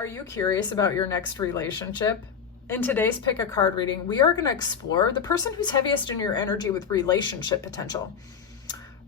Are you curious about your next relationship? In today's Pick a Card reading, we are going to explore the person who's heaviest in your energy with relationship potential.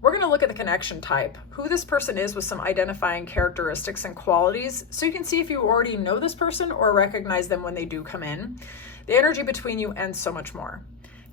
We're going to look at the connection type, who this person is with some identifying characteristics and qualities, so you can see if you already know this person or recognize them when they do come in, the energy between you, and so much more.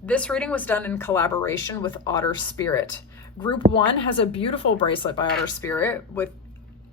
This reading was done in collaboration with Otter Spirit. Group 1 has a beautiful bracelet by Otter Spirit with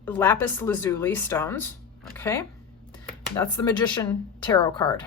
lapis lazuli stones. Okay, that's the Magician Tarot card.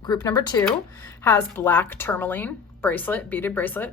Group number 2 has black tourmaline bracelet, beaded bracelet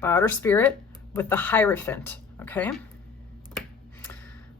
by Otter Spirit with the Hierophant. Okay,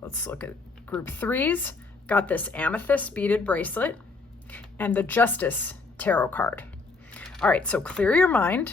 let's look at group 3's. Got this amethyst beaded bracelet and the Justice Tarot card. All right, so clear your mind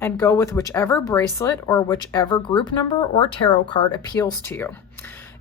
and go with whichever bracelet or whichever group number or tarot card appeals to you.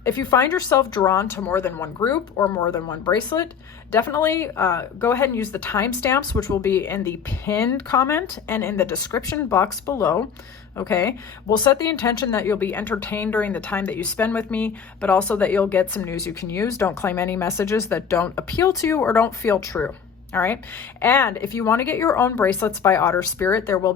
If you find yourself drawn to more than one group or more than one bracelet, definitely go ahead and use the timestamps, which will be in the pinned comment and in the description box below. Okay, we'll set the intention that you'll be entertained during the time that you spend with me, but also that you'll get some news you can use. Don't claim any messages that don't appeal to you or don't feel true. All right. And if you want to get your own bracelets by Otter Spirit, there will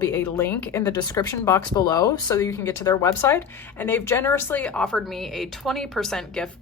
be a link in the description box below so that you can get to their website. And they've generously offered me a 20% gift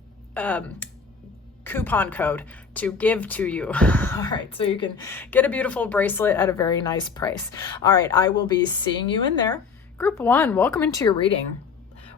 coupon code to give to you. All right. So you can get a beautiful bracelet at a very nice price. All right. I will be seeing you in there. Group 1, welcome into your reading.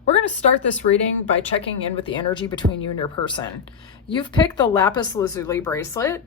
We're going to start this reading by checking in with the energy between you and your person. You've picked the lapis lazuli bracelet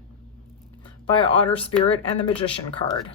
by Otter Spirit and the Magician card.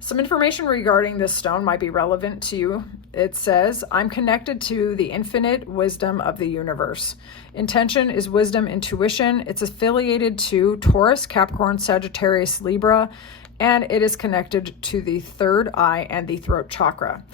Some information regarding this stone might be relevant to you. It says, I'm connected to the infinite wisdom of the universe. Intention is wisdom, intuition. It's affiliated to Taurus, Capricorn, Sagittarius, Libra, and it is connected to the third eye and the throat chakra.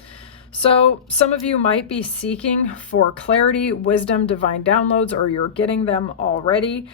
So some of you might be seeking for clarity, wisdom, divine downloads, or you're getting them already.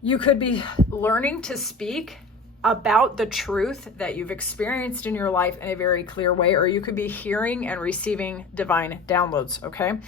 You could be learning to speak about the truth that you've experienced in your life in a very clear way, or you could be hearing and receiving divine downloads, okay?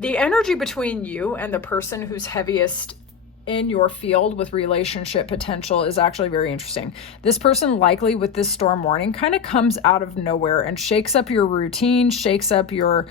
The energy between you and the person who's heaviest in your field with relationship potential is actually very interesting. This person likely with this storm warning kind of comes out of nowhere and shakes up your routine, shakes up your,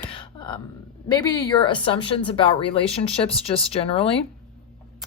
maybe your assumptions about relationships just generally.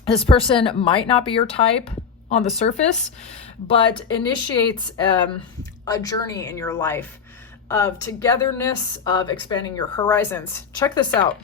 This person might not be your type on the surface, but initiates a journey in your life of togetherness, of expanding your horizons. Check this out.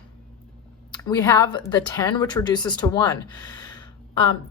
We have the 10, which reduces to 1.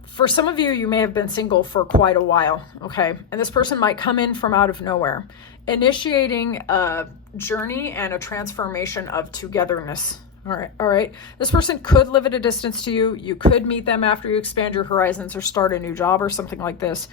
For some of you, you may have been single for quite a while, okay? And this person might come in from out of nowhere, initiating a journey and a transformation of togetherness. All right. This person could live at a distance to you. You could meet them after you expand your horizons or start a new job or something like this.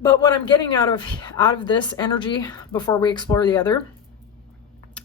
But what I'm getting out of this energy before we explore the other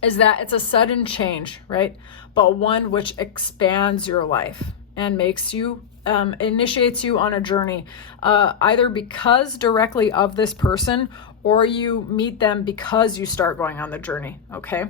is that it's a sudden change, right? But one which expands your life and makes you, initiates you on a journey, either because directly of this person or you meet them because you start going on the journey, okay?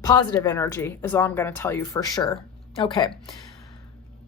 Positive energy is all I'm going to tell you for sure. Okay.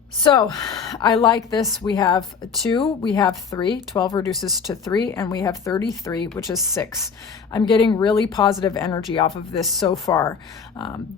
So I like this. We have 2, we have 3, 12 reduces to 3, and we have 33, which is 6. I'm getting really positive energy off of this so far.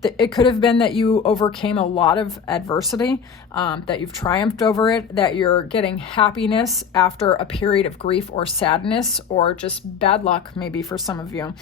It could have been that you overcame a lot of adversity, that you've triumphed over it, that you're getting happiness after a period of grief or sadness, or just bad luck maybe for some of you.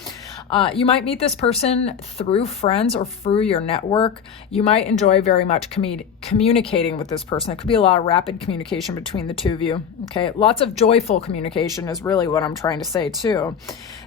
You might meet this person through friends or through your network. You might enjoy very much communicating with this person. It could be a lot of rapid communication between the two of you. Okay, lots of joyful communication is really what I'm trying to say too.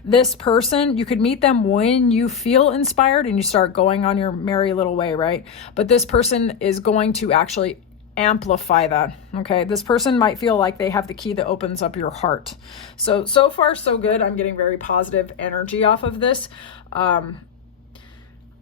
This person, you could meet them when you feel inspired and you start going on your merry little way, right? But this person is going to actually amplify that. Okay, this person might feel like they have the key that opens up your heart. So far so good. I'm getting very positive energy off of this. I'm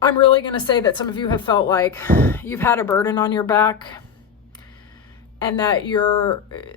really going to say that some of you have felt like you've had a burden on your back, and that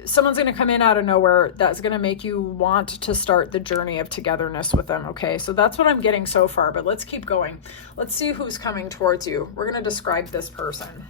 someone's going to come in out of nowhere that's going to make you want to start the journey of togetherness with them. Okay, so that's what I'm getting so far, but let's keep going. Let's see who's coming towards you. We're going to describe this person.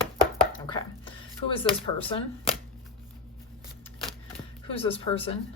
Okay, who is this person? Who's this person?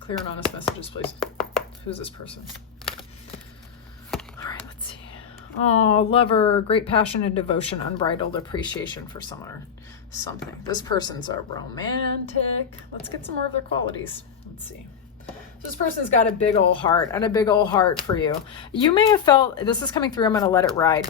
Clear and honest messages, please. Who's this person? All right, let's see. Oh, lover, great passion and devotion, unbridled appreciation for someone or something. This person's a romantic. Let's get some more of their qualities. Let's see. This person's got a big old heart and a big old heart for you. You may have felt, this is coming through, I'm going to let it ride.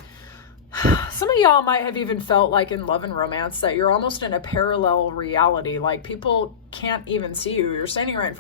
Some of y'all might have even felt like in love and romance that you're almost in a parallel reality. Like people can't even see you. You're standing right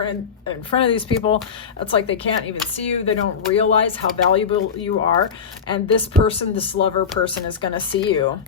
in front of these people. It's like they can't even see you. They don't realize how valuable you are. And this person, this lover person is going to see you.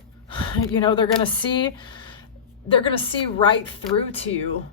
You know, they're going to see right through to you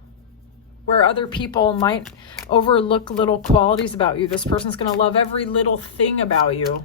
where other people might overlook little qualities about you. This person's going to love every little thing about you.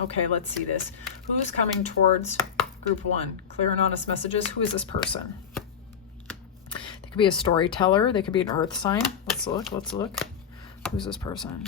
Okay, let's see this. Who's coming towards group one? Clear and honest messages. Who is this person? They could be a storyteller. They could be an earth sign. Let's look. Who's this person?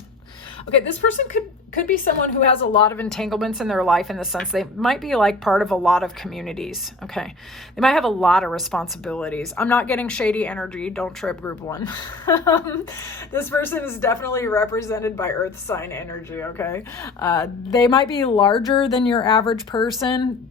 Okay, this person could be someone who has a lot of entanglements in their life in the sense they might be like part of a lot of communities, okay? They might have a lot of responsibilities. I'm not getting shady energy. Don't trip group one. This person is definitely represented by earth sign energy, okay? They might be larger than your average person.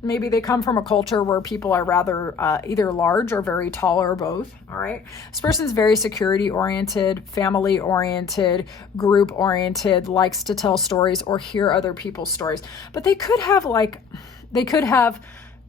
Maybe they come from a culture where people are rather either large or very tall or both, all right? This person's very security-oriented, family-oriented, group-oriented, likes to tell stories or hear other people's stories. But they could have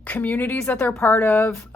communities that they're part of,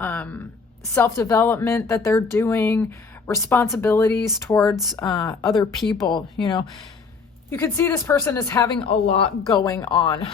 self-development that they're doing, responsibilities towards other people, you know. You could see this person as having a lot going on,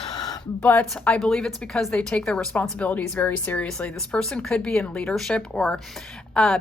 but I believe it's because they take their responsibilities very seriously. This person could be in leadership or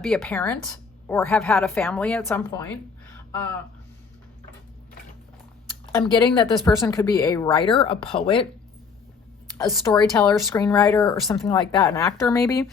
be a parent or have had a family at some point. I'm getting that this person could be a writer, a poet, a storyteller, screenwriter, or something like that, an actor maybe.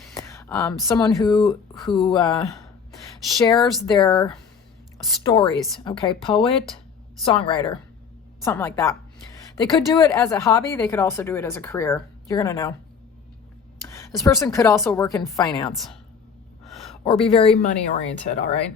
Someone who shares their stories, okay, poet, songwriter, something like that. They could do it as a hobby. They could also do it as a career. You're going to know. This person could also work in finance or be very money oriented. All right.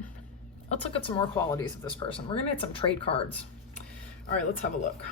Let's look at some more qualities of this person. We're going to get some trait cards. All right, let's have a look.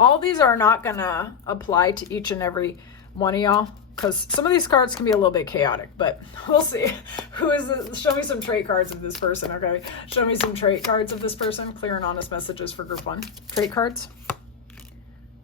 All these are not going to apply to each and every one of y'all because some of these cards can be a little bit chaotic, but we'll see. Who is this? Show me some trait cards of this person, okay? Show me some trait cards of this person. Clear and honest messages for group one. Trait cards.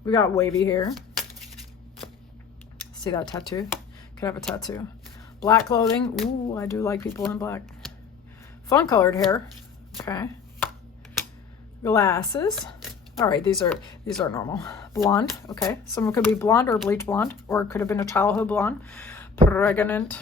We got wavy hair. See that tattoo? Could have a tattoo. Black clothing. Ooh, I do like people in black. Fun colored hair. Okay. Glasses. All right, these are normal. Blonde, okay. Someone could be blonde or bleach blonde, or it could have been a childhood blonde. Pregnant.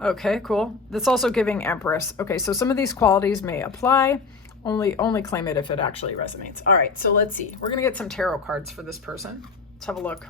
Okay, cool. That's also giving Empress. Okay, so some of these qualities may apply. Only claim it if it actually resonates. All right, so let's see. We're gonna get some tarot cards for this person. Let's have a look.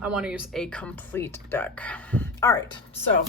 I want to use a complete deck. All right, so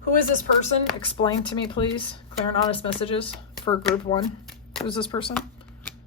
who is this person? Explain to me, please. Clear and honest messages for group one. Who's this person?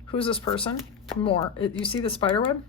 Who's this person? More. You see the spider web?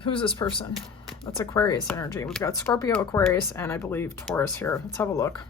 Who's this person? That's Aquarius energy. We've got Scorpio, Aquarius, and I believe Taurus here. Let's have a look.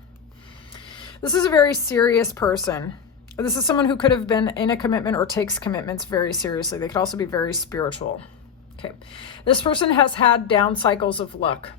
This is a very serious person. This is someone who could have been in a commitment or takes commitments very seriously. They could also be very spiritual. Okay. This person has had down cycles of luck.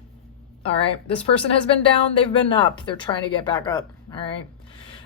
All right. This person has been down. They've been up. They're trying to get back up. All right.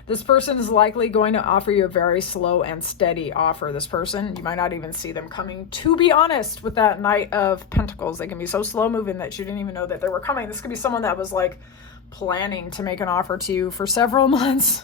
This person is likely going to offer you a very slow and steady offer. This person, you might not even see them coming. To be honest, with that Knight of Pentacles, they can be so slow moving that you didn't even know that they were coming. This could be someone that was like planning to make an offer to you for several months,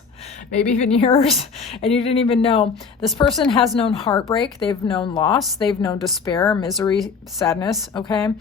maybe even years, and you didn't even know. This person has known heartbreak. They've known loss. They've known despair, misery, sadness, okay?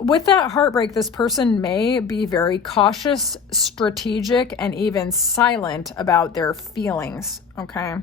With that heartbreak, this person may be very cautious, strategic, and even silent about their feelings, okay?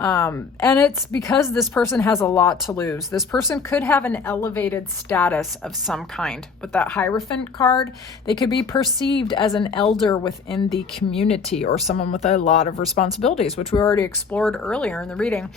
And it's because this person has a lot to lose. This person could have an elevated status of some kind. With that Hierophant card, they could be perceived as an elder within the community or someone with a lot of responsibilities, which we already explored earlier in the reading.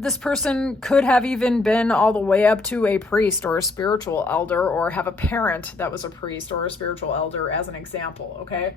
This person could have even been all the way up to a priest or a spiritual elder, or have a parent that was a priest or a spiritual elder as an example, okay?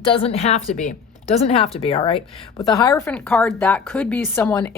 Doesn't have to be. Doesn't have to be, all right? With the Hierophant card, that could be someone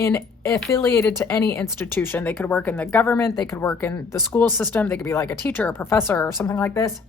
affiliated to any institution. They could work in the government. They could work in the school system. They could be like a teacher, a professor, or something like this.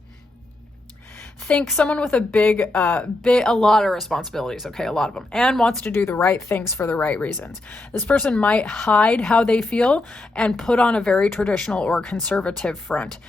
Think someone with a lot of responsibilities, okay, a lot of them, and wants to do the right things for the right reasons. This person might hide how they feel and put on a very traditional or conservative front.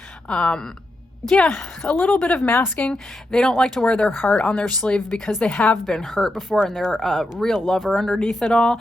Yeah, a little bit of masking. They don't like to wear their heart on their sleeve because they have been hurt before and they're a real lover underneath it all.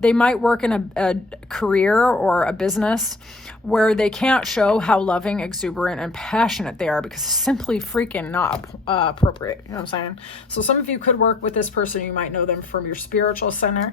They might work in a career or a business where they can't show how loving, exuberant, and passionate they are because it's simply freaking not appropriate. You know what I'm saying? So some of you could work with this person. You might know them from your spiritual center,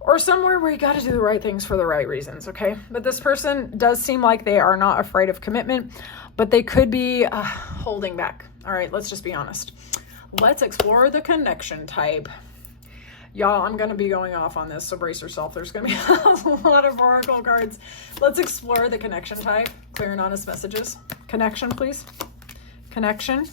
or somewhere where you got to do the right things for the right reasons, okay? But this person does seem like they are not afraid of commitment, but they could be holding back. All right, let's just be honest. Let's explore the connection type. Y'all, I'm going to be going off on this, so brace yourself. There's going to be a lot of oracle cards. Let's explore the connection type. Clear and honest messages. Connection, please. Connection.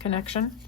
Connection.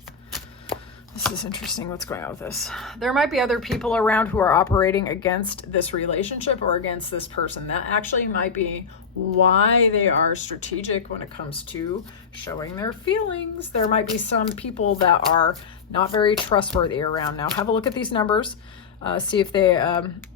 This is interesting. What's going on with this? There might be other people around who are operating against this relationship or against this person. That actually might be why they are strategic when it comes to showing their feelings. There might be some people that are not very trustworthy around. Now, have a look at these numbers. See if they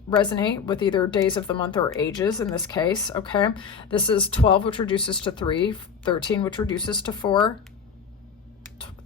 resonate with either days of the month or ages in this case, okay? This is 12, which reduces to 3, 13, which reduces to 4,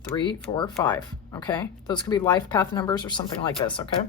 3, 4, 5, okay? Those could be life path numbers or something like this, okay?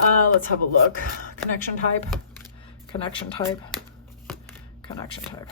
Let's have a look. Connection type, connection type, connection type.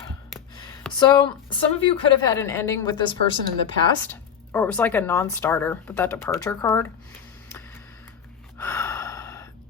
So some of you could have had an ending with this person in the past, or it was like a non-starter with that departure card.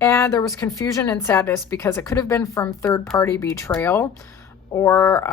And there was confusion and sadness because it could have been from third-party betrayal, or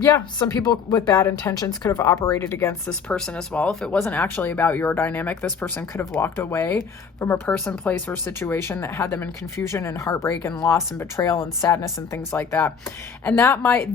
yeah, some people with bad intentions could have operated against this person as well. If it wasn't actually about your dynamic, this person could have walked away from a person, place, or situation that had them in confusion and heartbreak and loss and betrayal and sadness and things like that. And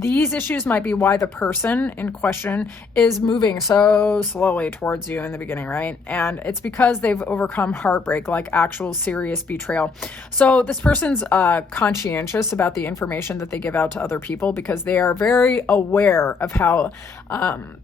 these issues might be why the person in question is moving so slowly towards you in the beginning, right? And it's because they've overcome heartbreak, like actual serious betrayal. So this person's conscientious about the information that they give out to other people because they are very aware of how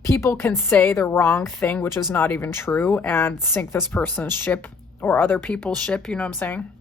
people can say the wrong thing, which is not even true, and sink this person's ship or other people's ship. You know what I'm saying?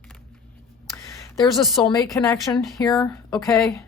There's a soulmate connection here, okay?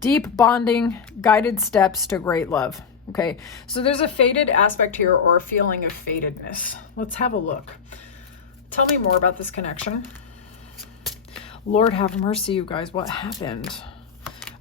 Deep bonding, guided steps to great love, okay? So there's a fated aspect here, or a feeling of fatedness. Let's have a look. Tell me more about this connection. Lord have mercy, you guys. What happened?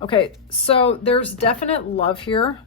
Okay, so there's definite love here.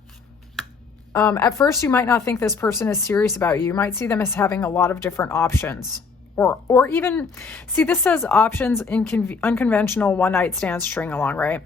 At first, you might not think this person is serious about you. You might see them as having a lot of different options. Or even, see, this says options in unconventional one-night stand string along, right?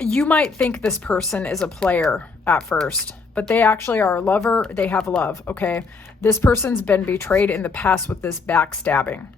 You might think this person is a player at first, but they actually are a lover. They have love, okay? This person's been betrayed in the past with this backstabbing,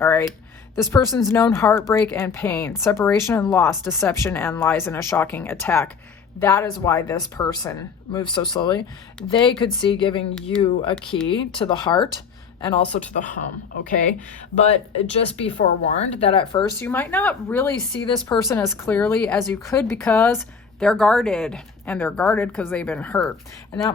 all right? This person's known heartbreak and pain, separation and loss, deception and lies, in a shocking attack. That is why this person moves so slowly. They could see giving you a key to the heart and also to the home, okay? But just be forewarned that at first you might not really see this person as clearly as you could because they're guarded, and they're guarded because they've been hurt. And that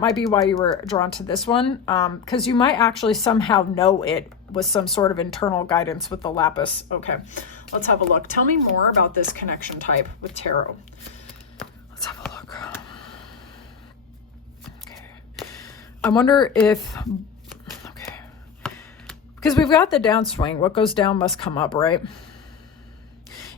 might be why you were drawn to this one, because you might actually somehow know it with some sort of internal guidance with the lapis. Okay, let's have a look. Tell me more about this connection type with tarot. Let's have a look. Okay. I wonder if, okay, because we've got the downswing. What goes down must come up, right?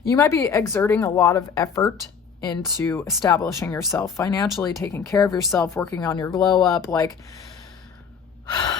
You might be exerting a lot of effort into establishing yourself financially, taking care of yourself, working on your glow up. Like,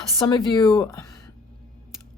Some of you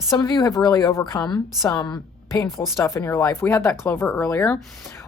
have really overcome some painful stuff in your life. We had that Clover earlier.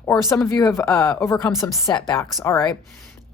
Or some of you have overcome some setbacks, all right?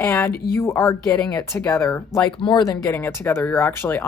And you are getting it together, like more than getting it together. You're actually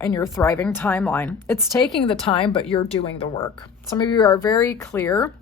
in your thriving timeline. It's taking the time, but you're doing the work. Some of you are very clear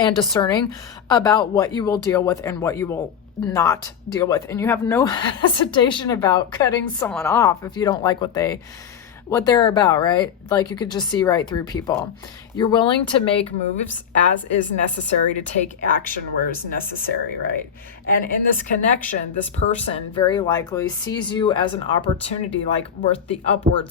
and discerning about what you will deal with and what you will not deal with. And you have no hesitation about cutting someone off if you don't like what they're about, right? Like you could just see right through people. You're willing to make moves as is necessary to take action where is necessary, right? And in this connection, this person very likely sees you as an opportunity, like worth the upward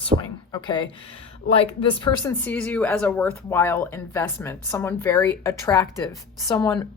swing, okay? Like this person sees you as a worthwhile investment, someone very attractive, someone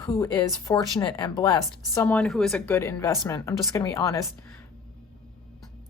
who is fortunate and blessed, someone who is a good investment. I'm just going to be honest.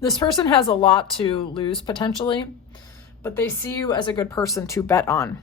This person has a lot to lose potentially, but they see you as a good person to bet on.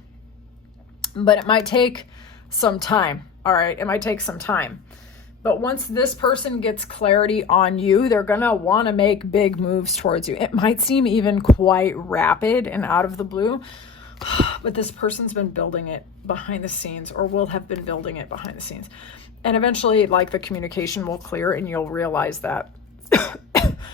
But it might take some time, all right? It might take some time. But once this person gets clarity on you, they're going to want to make big moves towards you. It might seem even quite rapid and out of the blue, but this person's been building it behind the scenes or will have been building it behind the scenes. And eventually, like the communication will clear and you'll realize that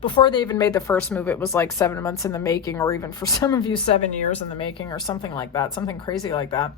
before they even made the first move, it was like 7 months in the making, or even for some of you, 7 years in the making, or something like that, something crazy like that.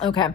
Okay,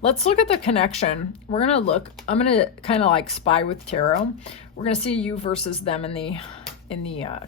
let's look at the connection. I'm going to kind of like spy with tarot. We're going to see you versus them in the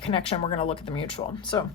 connection. We're going to look at the mutual. So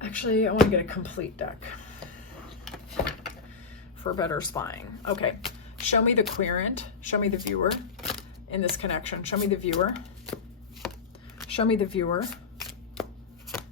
actually, I want to get a complete deck for better spying. Okay, show me the querent. Show me the viewer in this connection. Show me the viewer. Show me the viewer.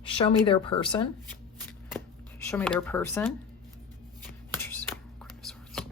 Show me their person. Show me their person. Interesting. Queen of Swords.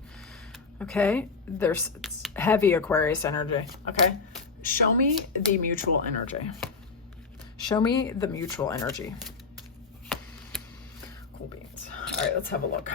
Okay. There's heavy Aquarius energy. Okay. Show me the mutual energy. Show me the mutual energy. Cool beans. All right, let's have a look.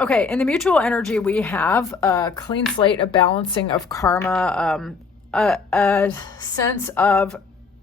Okay, in the mutual energy, we have a clean slate, a balancing of karma, a sense of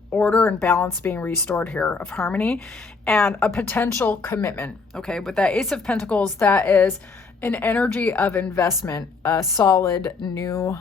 order and balance being restored here, of harmony, and a potential commitment. Okay, with that Ace of Pentacles, that is an energy of investment, a solid new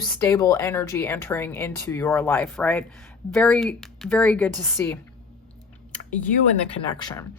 stable energy entering into your life, right? Very, very good to see you in the connection.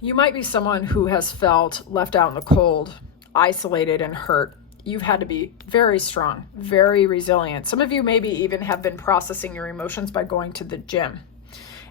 You might be someone who has felt left out in the cold, isolated and hurt. You've had to be very strong, very resilient. Some of you maybe even have been processing your emotions by going to the gym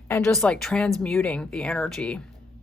and just like transmuting the energy.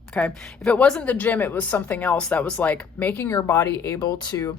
Okay. If it wasn't the gym, it was something else that was like making your body able to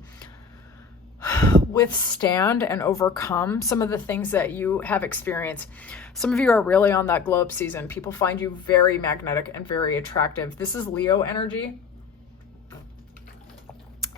withstand and overcome some of the things that you have experienced. Some of you are really on that glow up season. People find you very magnetic and very attractive. This is Leo energy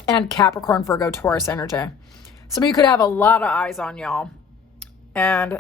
and Capricorn, Virgo, Taurus energy. Some of you could have a lot of eyes on y'all. And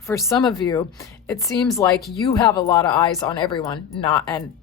for some of you, it seems like you have a lot of eyes on everyone. And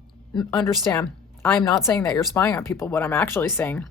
understand, I'm not saying that you're spying on people. What I'm actually saying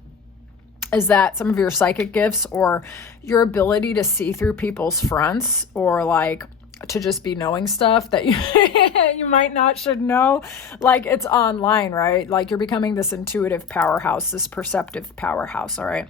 is that some of your psychic gifts or your ability to see through people's fronts, or like to just be knowing stuff that you might not should know, like it's online, right? Like you're becoming this intuitive powerhouse, this perceptive powerhouse, all right?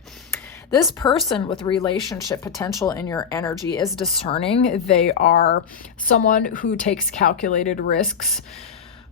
This person with relationship potential in your energy is discerning. They are someone who takes calculated risks.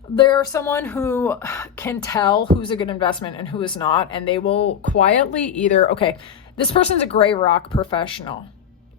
They're someone who can tell who's a good investment and who is not, and they will quietly either, okay, this person's a gray rock professional.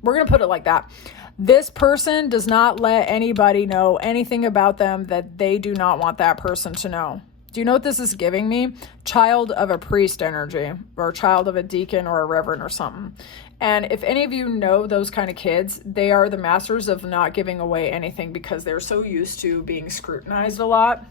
We're going to put it like that. This person does not let anybody know anything about them that they do not want that person to know. Do you know what this is giving me? Child of a priest energy, or child of a deacon or a reverend or something. And if any of you know those kind of kids, they are the masters of not giving away anything because they're so used to being scrutinized a lot.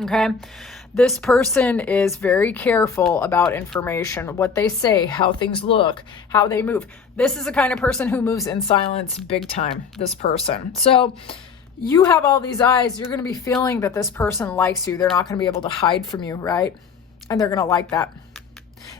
Okay. This person is very careful about information, what they say, how things look, how they move. This is the kind of person who moves in silence big time, this person. So you have all these eyes. You're going to be feeling that this person likes you. They're not going to be able to hide from you, right? And they're going to like that.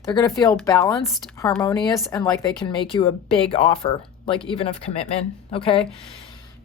They're going to feel balanced, harmonious, and like they can make you a big offer. like even of commitment, okay?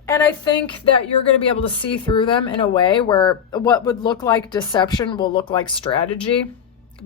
And I think that you're going to be able to see through them in a way where what would look like deception will look like strategy.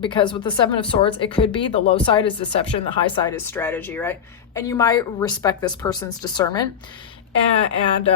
Because with the Seven of Swords, it could be the low side is deception, the high side is strategy, right? And you might respect this person's discernment and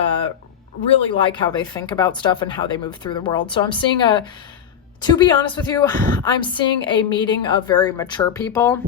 really like how they think about stuff and how they move through the world. So I'm seeing to be honest with you, I'm seeing a meeting of very mature people.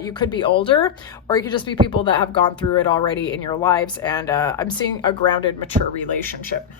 You could be older, or you could just be people that have gone through it already in your lives. And I'm seeing a grounded, mature relationship.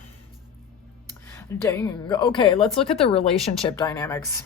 Dang. Okay, let's look at the relationship dynamics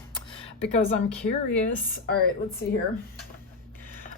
because I'm curious. All right, let's see here.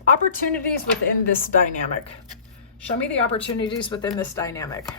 Opportunities within this dynamic. Show me the opportunities within this dynamic.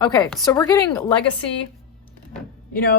Okay, so we're getting legacy,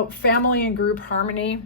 family and group harmony,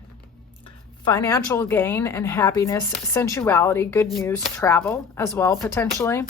financial gain and happiness, sensuality, good news, travel as well, potentially.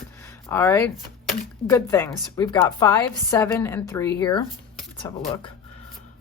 All right, good things. We've got 5, 7, and 3 here. Let's have a look.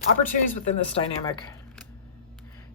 Opportunities within this dynamic.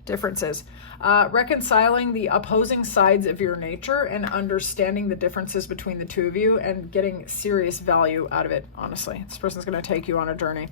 Differences. Reconciling the opposing sides of your nature and understanding the differences between the two of you and getting serious value out of it, honestly. This person's going to take you on a journey.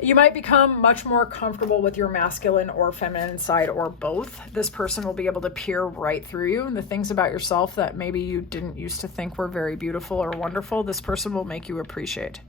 You might become much more comfortable with your masculine or feminine side or both. This person will be able to peer right through you, and the things about yourself that maybe you didn't used to think were very beautiful or wonderful, this person will make you appreciate.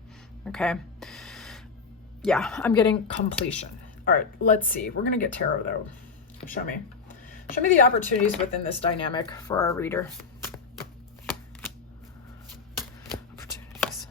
Okay? Yeah, I'm getting completion. All right, let's see. We're going to get tarot though. Show me the opportunities within this dynamic for our reader. Opportunities.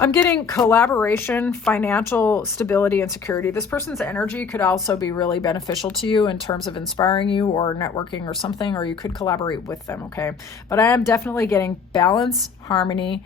I'm getting collaboration, financial stability, and security. This person's energy could also be really beneficial to you in terms of inspiring you or networking or something, or you could collaborate with them, okay? But I am definitely getting balance, harmony,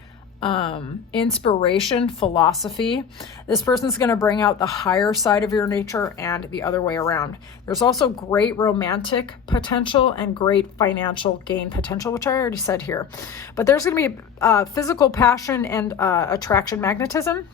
inspiration, philosophy. This person's going to bring out the higher side of your nature and the other way around. There's also great romantic potential and great financial gain potential, which I already said here. But there's going to be physical passion and attraction, magnetism.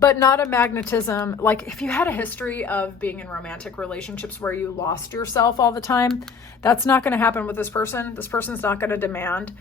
But not a magnetism, like if you had a history of being in romantic relationships where you lost yourself all the time, that's not going to happen with this person. This person's not going to demand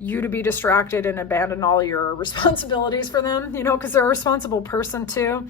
you to be distracted and abandon all your responsibilities for them, because they're a responsible person too.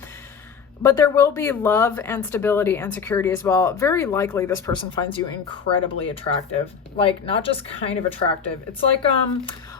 But there will be love and stability and security as well. Very likely this person finds you incredibly attractive. Like, not just kind of attractive. It's like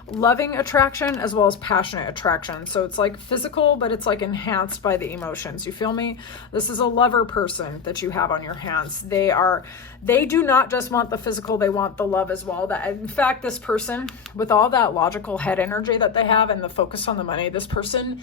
loving attraction as well as passionate attraction. So it's like physical, but it's like enhanced by the emotions. You feel me? This is a lover person that you have on your hands. They do not just want the physical, they want the love as well. That, in fact, this person, with all that logical head energy that they have and the focus on the money, this person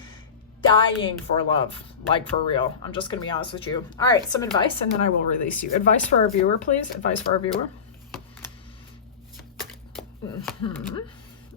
dying for love, like for real. I'm just going to be honest with you. All right, some advice, and then I will release you. Advice for our viewer, please. Advice for our viewer.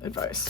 Advice.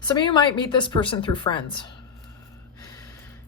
Some of you might meet this person through friends.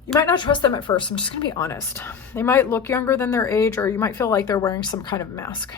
You might not trust them at first. I'm just going to be honest. They might look younger than their age, or you might feel like they're wearing some kind of mask.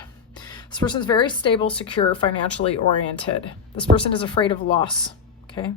This person's very stable, secure, financially oriented. This person is afraid of loss. Okay?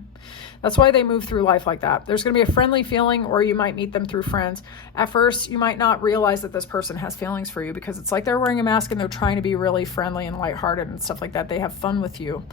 That's why they move through life like that. There's going to be a friendly feeling, or you might meet them through friends. At first, you might not realize that this person has feelings for you because it's like they're wearing a mask and they're trying to be really friendly and lighthearted and stuff like that. They have fun with you.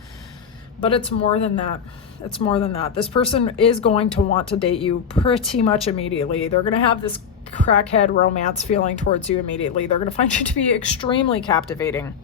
But it's more than that. It's more than that. This person is going to want to date you pretty much immediately. They're going to have this crackhead romance feeling towards you immediately. They're going to find you to be extremely captivating,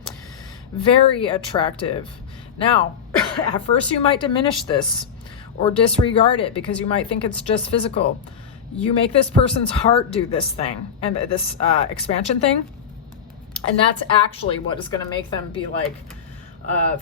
very attractive. Now, at first you might diminish this or disregard it because you might think it's just physical. You make this person's heart do this thing and this expansion thing, and that's actually what is going to make them be like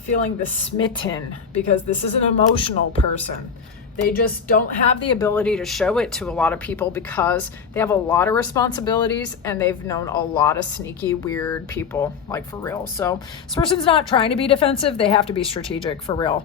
feeling the smitten, because this is an emotional person. They just don't have the ability to show it to a lot of people because they have a lot of responsibilities and they've known a lot of sneaky, weird people, like for real. So this person's not trying to be defensive. They have to be strategic for real.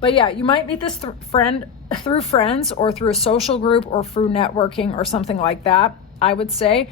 But yeah, you might meet this friend through friends or through a social group or through networking or something like that. I would say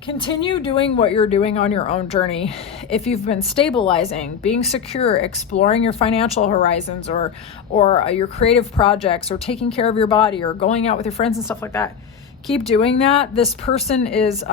continue doing what you're doing on your own journey. If you've been stabilizing, being secure, exploring your financial horizons or your creative projects or taking care of your body or going out with your friends and stuff like that, keep doing that. This person is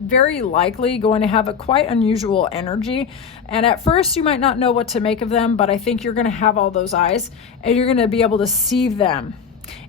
very likely going to have a quite unusual energy. And at first you might not know what to make of them, but I think you're going to have all those eyes and you're going to be able to see them.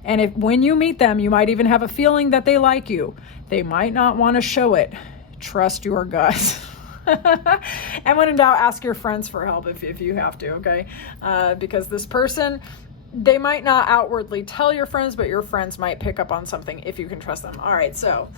And if when you meet them, you might even have a feeling that they like you. They might not want to show it. Trust your gut. And when in doubt, ask your friends for help if you have to, okay? Because this person, they might not outwardly tell your friends, but your friends might pick up on something if you can trust them. All right, so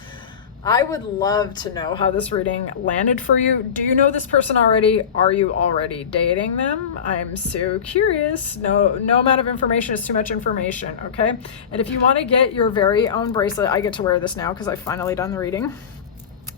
I would love to know how this reading landed for you. Do you know this person already? Are you already dating them? I'm so curious. No amount of information is too much information, okay? And if you want to get your very own bracelet, I get to wear this now because I've finally done the reading.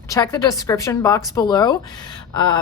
Check the description box below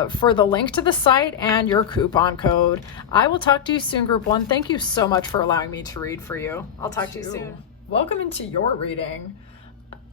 for the link to the site and your coupon code. I will talk to you soon, Group 1. Thank you so much for allowing me to read for you. I'll talk to you soon. Welcome into your reading.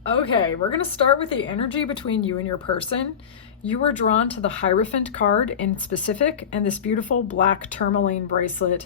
Okay, we're going to start with the energy between you and your person. You were drawn to the Hierophant card in specific and this beautiful black tourmaline bracelet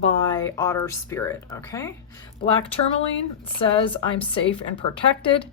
by Otter Spirit, okay? Black tourmaline says, I'm safe and protected.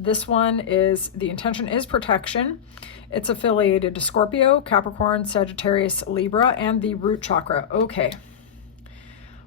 This one is, the intention is protection. It's affiliated to Scorpio, Capricorn, Sagittarius, Libra, and the root chakra. Okay.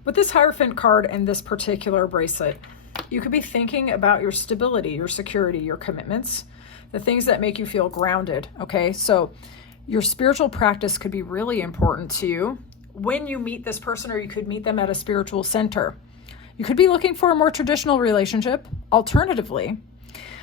With this Hierophant card and this particular bracelet, you could be thinking about your stability, your security, your commitments, the things that make you feel grounded, okay? So your spiritual practice could be really important to you when you meet this person, or you could meet them at a spiritual center. You could be looking for a more traditional relationship. Alternatively,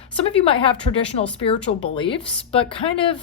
some of you might have traditional spiritual beliefs, but kind of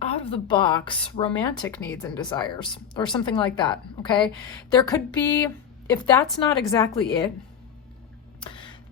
out of the box romantic needs and desires or something like that, okay? There could be, if that's not exactly it,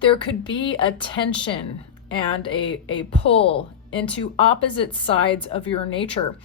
there could be a tension and a pull into opposite sides of your nature.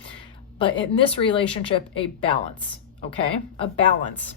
But in this relationship, a balance, okay? A balance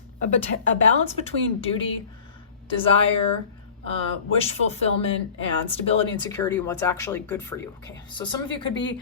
between duty, desire, wish fulfillment, and stability and security, and what's actually good for you. Okay, so some of you could be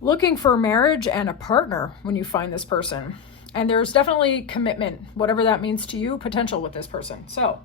looking for marriage and a partner when you find this person. And there's definitely commitment, whatever that means to you, potential with this person. So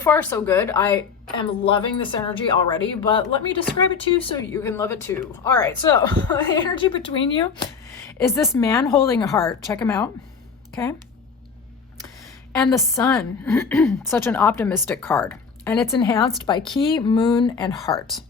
far, so good. I am loving this energy already, but let me describe it to you so you can love it too. All right, so the energy between you is this man holding a heart. Check him out, okay? And the sun, such an optimistic card. And it's enhanced by key, moon, and heart.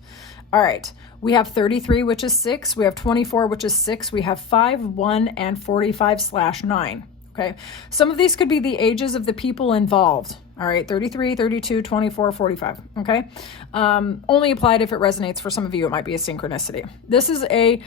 All right, we have 33, which is 6. We have 24, which is 6. We have 5, 1, and 45/9. Okay, some of these could be the ages of the people involved. All right, 33, 32, 24, 45. Okay, only applied if it resonates. For some of you, it might be a synchronicity. The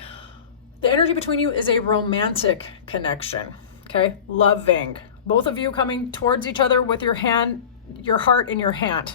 energy between you is a romantic connection. Okay, loving. Both of you coming towards each other with your heart in your hand.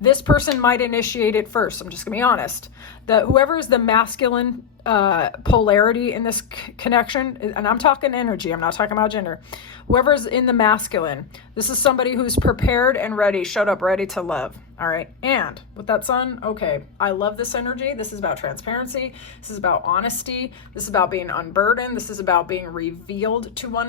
This person might initiate it first. I'm just gonna be honest. Whoever is the masculine polarity in this connection, and I'm talking energy, I'm not talking about gender. Whoever's in the masculine, this is somebody who's prepared and ready, showed up ready to love. All right, and with that sun, okay, I love this energy. This is about transparency. This is about honesty. This is about being unburdened. This is about being revealed to one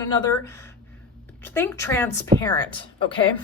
another. Think transparent, okay?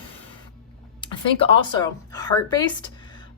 Think also heart-based,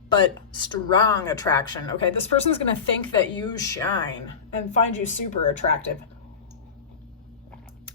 but strong attraction, okay? This person's gonna think that you shine and find you super attractive.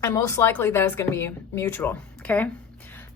And most likely that is gonna be mutual, okay?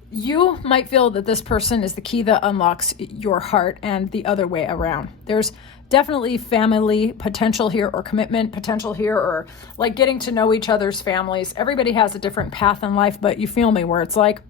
You might feel that this person is the key that unlocks your heart and the other way around. There's definitely family potential here, or commitment potential here, or like getting to know each other's families. Everybody has a different path in life, but you feel me, where it's like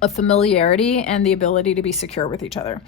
a familiarity and the ability to be secure with each other.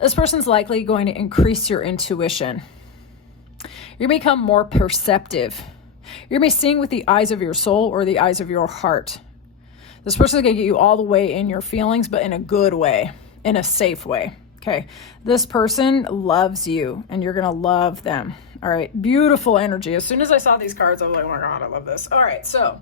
This person's likely going to increase your intuition. You're going to become more perceptive. You're going to be seeing with the eyes of your soul or the eyes of your heart. This person's going to get you all the way in your feelings, but in a good way, in a safe way. Okay, this person loves you and you're going to love them. All right, beautiful energy. As soon as I saw these cards, I was like, oh my God, I love this. All right, so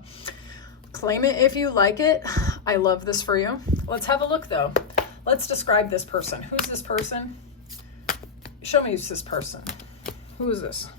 claim it if you like it. I love this for you. Let's have a look though. Let's describe this person. Who's this person? Show me who's this person. Who is this?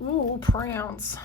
Ooh, Prince.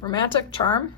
Romantic charm.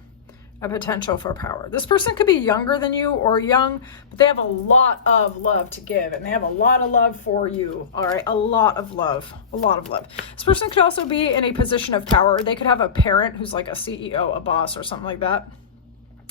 a potential for power. This person could be younger than you or young, but they have a lot of love to give, and they have a lot of love for you. All right, a lot of love. This person could also be in a position of power. They could have a parent who's like a CEO, a boss, or something like that,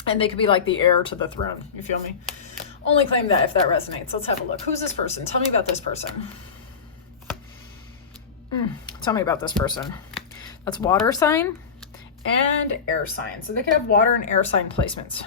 and they could be like the heir to the throne. You feel me? Only claim that if that resonates. Let's have a look. Who's this person? Tell me about this person. Tell me about this person. That's water sign and air sign. So they could have water and air sign placements.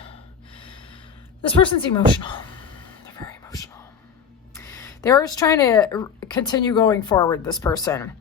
This person's emotional. They're very emotional. They're just trying to continue going forward, this person.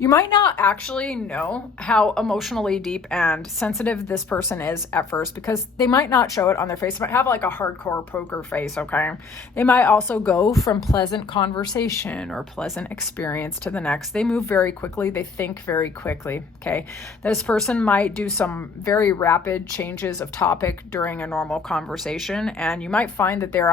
You might not actually know how emotionally deep and sensitive this person is at first, because they might not show it on their face. They might have like a hardcore poker face, okay? They might also go from pleasant conversation or pleasant experience to the next. They move very quickly. They think very quickly, okay? This person might do some very rapid changes of topic during a normal conversation, and you might find that they're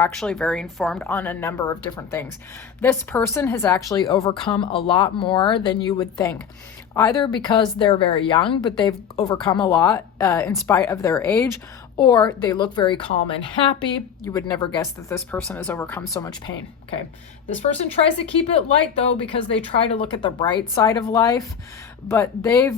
actually very informed on a number of different things. This person has actually overcome a lot more than you would think, either because they're very young, but they've overcome a lot in spite of their age, or they look very calm and happy. You would never guess that this person has overcome so much pain, okay? This person tries to keep it light, though, because they try to look at the bright side of life, but they've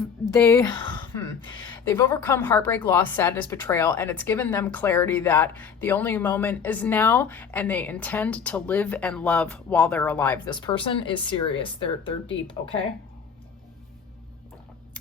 overcome heartbreak, loss, sadness, betrayal, and it's given them clarity that the only moment is now, and they intend to live and love while they're alive. This person is serious. They're deep, okay?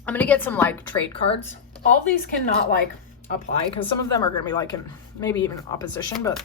I'm going to get some like trade cards. All these cannot like apply because some of them are going to be like in maybe even opposition, but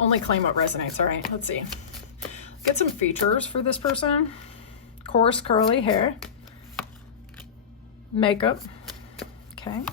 only claim what resonates. All right, let's see. Get some features for this person. Coarse curly hair. Makeup. Okay.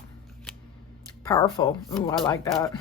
Powerful. Ooh, I like that.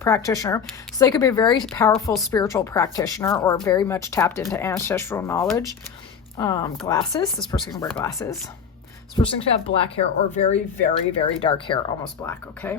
Practitioner. So they could be a very powerful spiritual practitioner or very much tapped into ancestral knowledge. Glasses. This person can wear glasses. This person could have black hair or very, very, very dark hair, almost black, okay?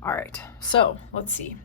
All right, so let's see.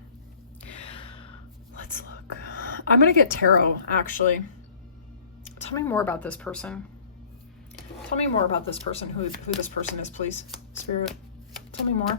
Let's look. I'm going to get tarot, actually. Tell me more about this person. Tell me more about this person, who this person is, please. Spirit, tell me more.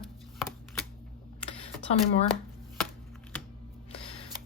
Tell me more.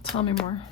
Tell me more.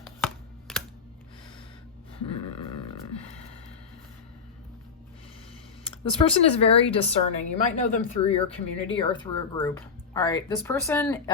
This person is very discerning. You might know them through your community or through a group. All right, this person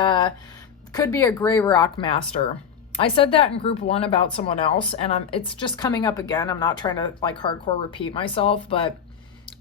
could be a gray rock master. I said that in group 1 about someone else, and it's just coming up again. I'm not trying to like hardcore repeat myself, but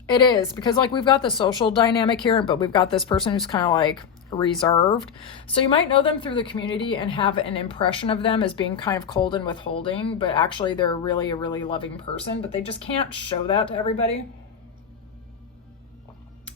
it is because like we've got the social dynamic here, but we've got this person who's kind of like reserved. So you might know them through the community and have an impression of them as being kind of cold and withholding, but actually they're really a really loving person, but they just can't show that to everybody.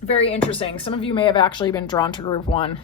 Very interesting. Some of you may have actually been drawn to group 1.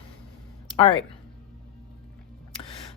All right.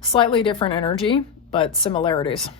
Slightly different energy, but similarities.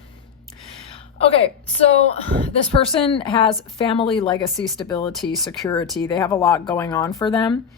Okay, so this person has family, legacy, stability, security. They have a lot going on for them.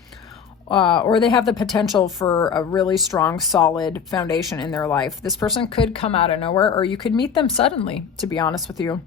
Or they have the potential for a really strong, solid foundation in their life. This person could come out of nowhere, or you could meet them suddenly, to be honest with you.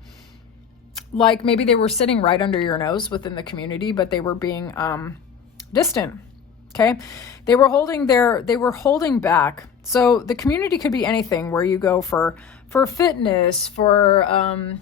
Like maybe they were sitting right under your nose within the community, but they were being distant. Okay, they were holding back. So the community could be anything where you go for fitness, for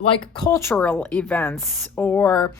like cultural events or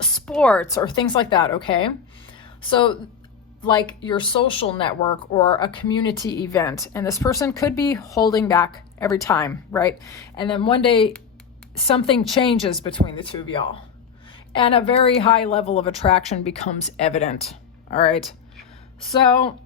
sports or things like that. Okay, so like your social network or a community event, and this person could be holding back every time, right? And then one day something changes between the two of y'all and a very high level of attraction becomes evident. All right. So,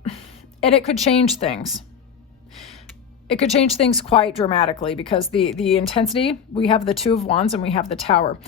and it could change things. It could change things quite dramatically because the intensity, we have the 2 of Wands and we have the Tower.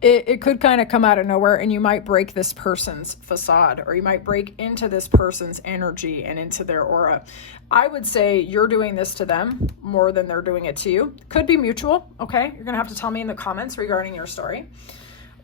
It could kind of come out of nowhere, and you might break this person's facade, or you might break into this person's energy and into their aura. I would say you're doing this to them more than they're doing it to you. Could be mutual, okay? You're going to have to tell me in the comments regarding your story.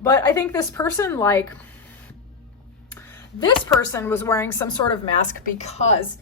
But I think this person, this person was wearing some sort of mask because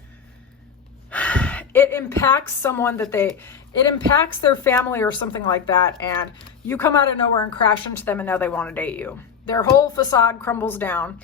it impacts someone that it impacts their family or something like that, and you come out of nowhere and crash into them, and now they want to date you. Their whole facade crumbles down.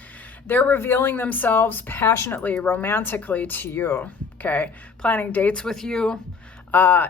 They're revealing themselves passionately, romantically to you, okay? Planning dates with you,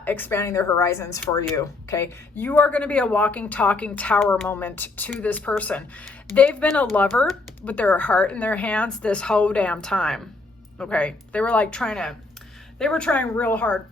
expanding their horizons for you, okay? You are going to be a walking, talking tower moment to this person. They've been a lover with their heart in their hands this whole damn time, okay? They were trying real hard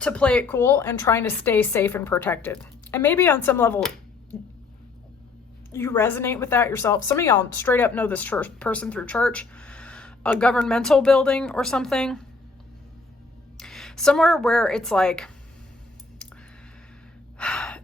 to play it cool and trying to stay safe and protected. And maybe on some level, you resonate with that yourself. Some of y'all straight up know this person through church, a governmental building or something. Somewhere where it's like,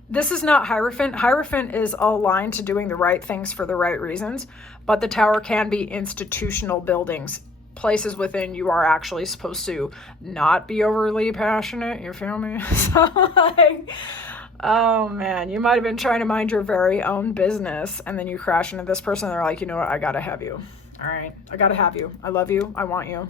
this is not Hierophant. Hierophant is aligned to doing the right things for the right reasons, but the tower can be institutional buildings, places within you are actually supposed to not be overly passionate. You feel me? So like, oh man, you might have been trying to mind your very own business and then you crash into this person and they're like, you know what, I gotta have you. All right, I gotta have you. I love you. I want you.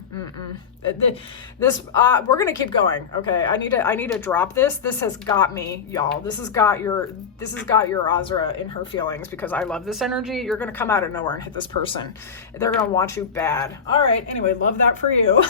We're gonna keep going. Okay, I need to drop this. This has got me, y'all. This has got your Ozra in her feelings because I love this energy. You're gonna come out of nowhere and hit this person. They're gonna want you bad. All right. Anyway, love that for you.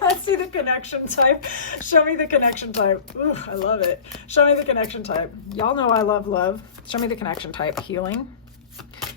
Let's see the connection type. Show me the connection type. Ooh, I love it. Show me the connection type. Y'all know I love love. Show me the connection type. Healing,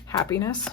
happiness.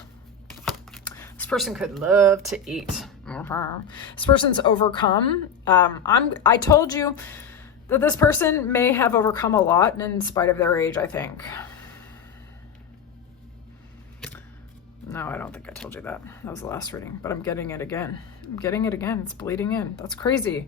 This person could love to eat. This person's overcome. I told you that this person may have overcome a lot in spite of their age, I think. No, I don't think I told you that. That was the last reading, but I'm getting it again. It's bleeding in. That's crazy.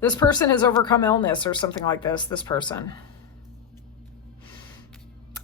This person has overcome illness or something like this person.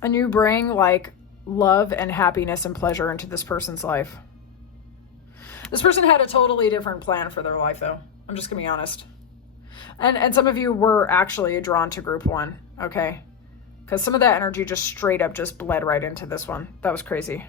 And you bring like love and happiness and pleasure into this person's life. This person had a totally different plan for their life, though. I'm just going to be honest. And some of you were actually drawn to group one, okay? Because some of that energy just straight up just bled right into this one. That was crazy.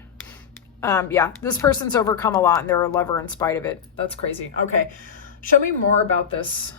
Yeah, this person's overcome a lot, and they're a lover in spite of it. That's crazy. Okay, show me more about this.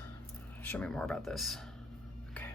Show me more about this. Okay.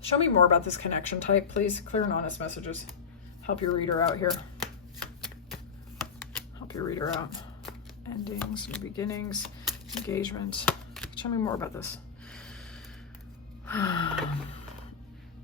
Show me more about this connection type, please. Clear and honest messages. Help your reader out here. Help your reader out. Endings, new beginnings, engagement. Show me more about this.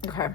Okay.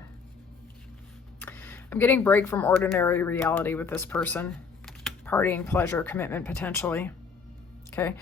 I'm getting break from ordinary reality with this person. Partying, pleasure, commitment, potentially. Okay.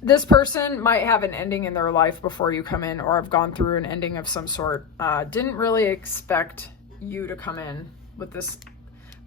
This person might have an ending in their life before you come in, or have gone through an ending of some sort. Didn't really expect you to come in with this,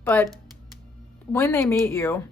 but when they meet you,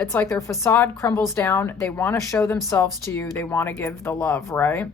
it's like their facade crumbles down. They want to show themselves to you. They want to give the love, right?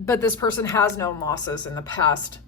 But this person has known losses in the past.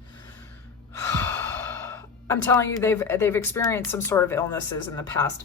I'm telling you, they've experienced some sort of illnesses in the past.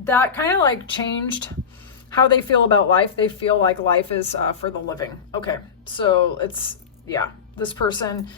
That kind of like changed how they feel about life. They feel like life is for the living. Okay, so it's, yeah, this person,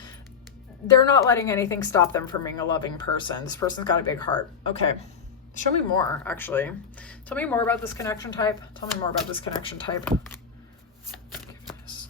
they're not letting anything stop them from being a loving person. This person's got a big heart. Okay. Show me more, actually. Tell me more about this connection type. Tell me more about this connection type. Forgiveness.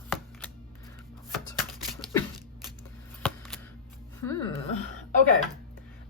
Okay.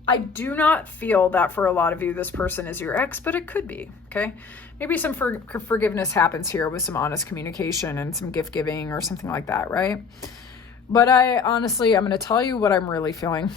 I do not feel that for a lot of you, this person is your ex, but it could be, okay? Maybe some forgiveness happens here with some honest communication and some gift giving or something like that, right? But I'm going to tell you what I'm really feeling.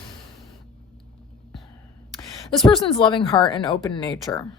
This person's loving heart and open nature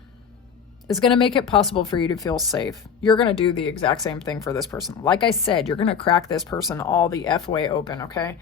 is going to make it possible for you to feel safe. You're going to do the exact same thing for this person. Like I said, you're going to crack this person all the F way open, okay?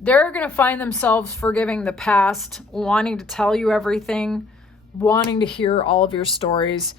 They're going to find themselves forgiving the past, wanting to tell you everything, wanting to hear all of your stories.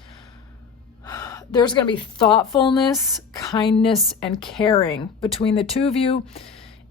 There's going to be thoughtfulness, kindness, and caring between the two of you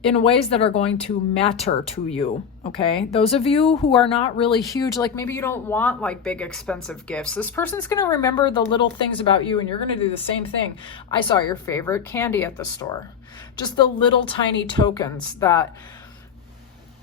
in ways that are going to matter to you, okay? Those of you who are not really huge, like maybe you don't want like big expensive gifts. This person's going to remember the little things about you and you're going to do the same thing. I saw your favorite candy at the store. Just the little tiny tokens that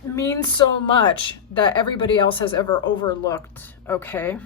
mean so much that everybody else has ever overlooked, okay?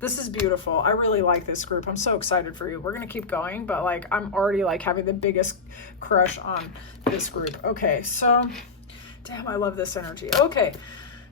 This is beautiful. I really like this group. I'm so excited for you. We're going to keep going, but like I'm already like having the biggest crush on this group. Okay, so damn, I love this energy. Okay,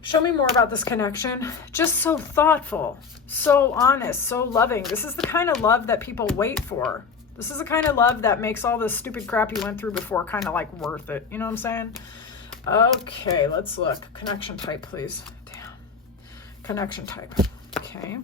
Show me more about this connection. Just so thoughtful, so honest, so loving. This is the kind of love that people wait for. This is the kind of love that makes all this stupid crap you went through before kind of like worth it. You know what I'm saying? Okay, let's look. Connection type, please. Damn. Connection type. Okay.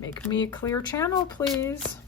Make me a clear channel, please.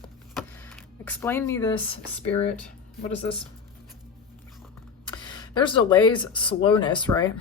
Explain me this, Spirit. What is this? There's delays, slowness, right?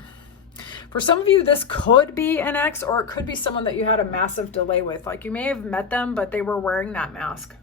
For some of you, this could be an ex, or it could be someone that you had a massive delay with. Like you may have met them, but they were wearing that mask.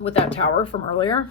With that tower from earlier,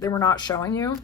they were not showing you.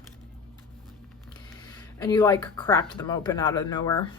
And you like cracked them open out of nowhere.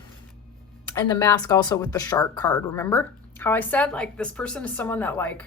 And the mask also with the shark card, remember? How I said, like, this person is someone that, like,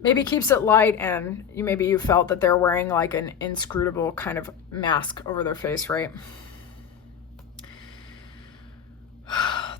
maybe keeps it light, and maybe you felt that they're wearing, like, an inscrutable kind of mask over their face, right?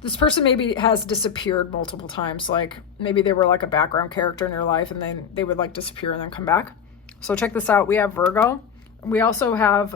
This person maybe has disappeared multiple times. Like, maybe they were, like, a background character in your life, and then they would, like, disappear and then come back. So check this out. We have Virgo. We also have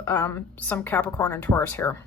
some Capricorn and Taurus here.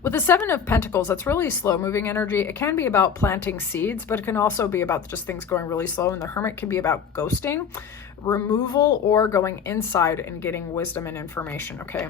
With the Seven of Pentacles, that's really slow-moving energy. It can be about planting seeds, but it can also be about just things going really slow. And the Hermit can be about ghosting, removal, or going inside and getting wisdom and information, okay?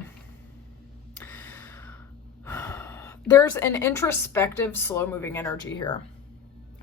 There's an introspective, slow-moving energy here,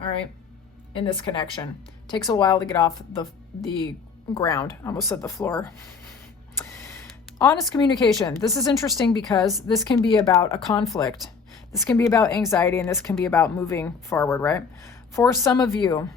all right, in this connection. It takes a while to get off the ground. I almost said the floor. Honest communication. This is interesting because this can be about a conflict. This can be about anxiety, and this can be about moving forward, right? For some of you,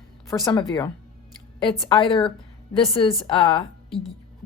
it's either this is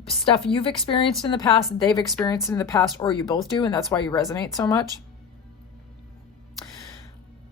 stuff you've experienced in the past, they've experienced in the past, or you both do, and that's why you resonate so much.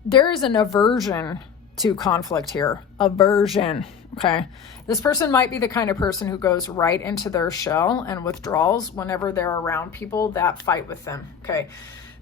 There is an aversion to conflict here. Aversion. Okay. This person might be the kind of person who goes right into their shell and withdrawals whenever they're around people that fight with them. Okay.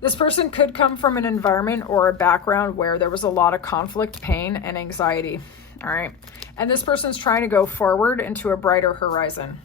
This person could come from an environment or a background where there was a lot of conflict, pain, and anxiety. All right. And this person's trying to go forward into a brighter horizon.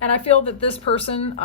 And I feel that this person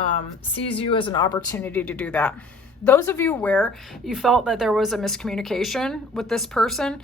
sees you as an opportunity to do that. Those of you where you felt that there was a miscommunication with this person,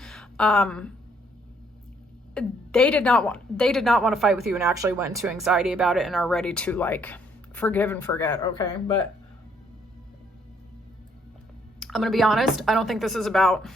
they did not want to fight with you and actually went into anxiety about it and are ready to like forgive and forget. Okay. But I'm going to be honest. I don't think this is about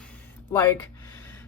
like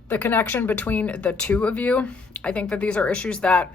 the connection between the two of you. I think that these are issues that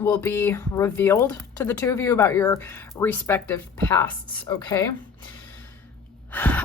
will be revealed to the two of you about your respective pasts. Okay.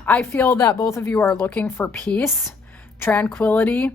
I feel that both of you are looking for peace, tranquility,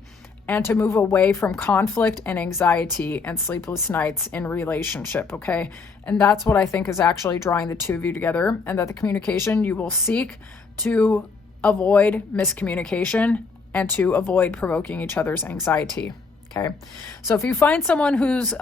and to move away from conflict and anxiety and sleepless nights in relationship, okay? And that's what I think is actually drawing the two of you together, and that the communication you will seek to avoid miscommunication and to avoid provoking each other's anxiety, okay? So if you find someone who's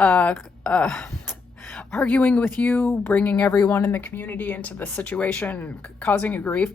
arguing with you, bringing everyone in the community into the situation, causing you grief,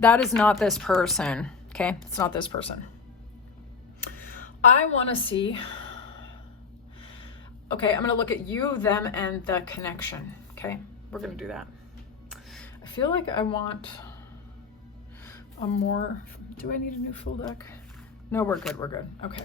that is not this person, okay? It's not this person. I want to see, okay, I'm going to look at you, them, and the connection, okay? We're going to do that. I feel like I want a more, do I need a new full deck? No, we're good, okay.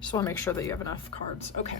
Just want to make sure that you have enough cards, okay.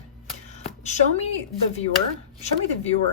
Show me the viewer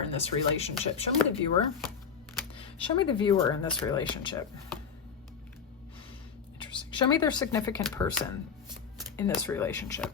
in this relationship. Show me the viewer in this relationship. Interesting. Show me their significant person in this relationship.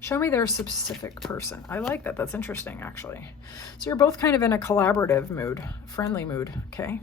Show me their specific person. I like that. That's interesting, actually. So you're both kind of in a collaborative mood, friendly mood, okay?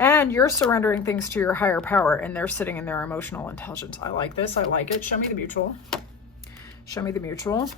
And you're surrendering things to your higher power, and they're sitting in their emotional intelligence. I like this. I like it. Show me the mutual. Show me the mutual.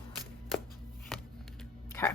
Okay.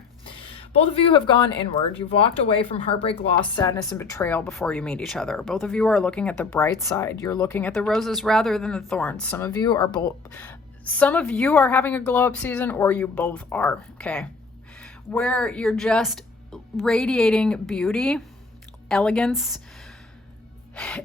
Both of you have gone inward. You've walked away from heartbreak, loss, sadness, and betrayal before you meet each other. Both of you are looking at the bright side. You're looking at the roses rather than the thorns. Some of you are having a glow-up season, or you both are, okay? Where you're just radiating beauty, elegance,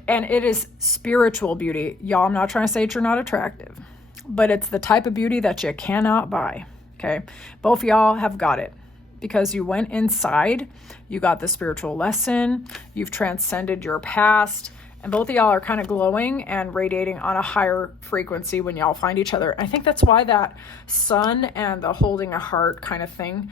and it is spiritual beauty. Y'all, I'm not trying to say that you're not attractive, but it's the type of beauty that you cannot buy, okay? Both y'all have got it. because you went inside, you got the spiritual lesson, you've transcended your past, and both of y'all are kind of glowing and radiating on a higher frequency when y'all find each other. I think that's why that sun and the holding a heart kind of thing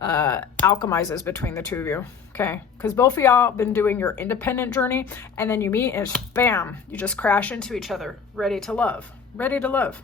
alchemizes between the two of you. Okay, because both of y'all been doing your independent journey, and then you meet and it's bam, you just crash into each other, ready to love, ready to love.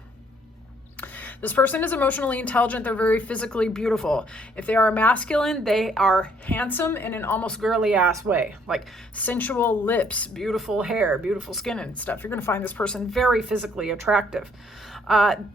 This person is emotionally intelligent. They're very physically beautiful. If they are masculine, they are handsome in an almost girly ass way, like sensual lips, beautiful hair, beautiful skin and stuff. You're going to find this person very physically attractive.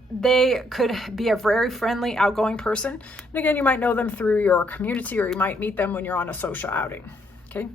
They could be a very friendly, outgoing person. And again, you might know them through your community, or you might meet them when you're on a social outing. Okay.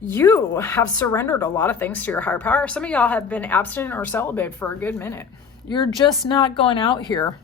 You have surrendered a lot of things to your higher power. Some of y'all have been abstinent or celibate for a good minute. You're just not going out here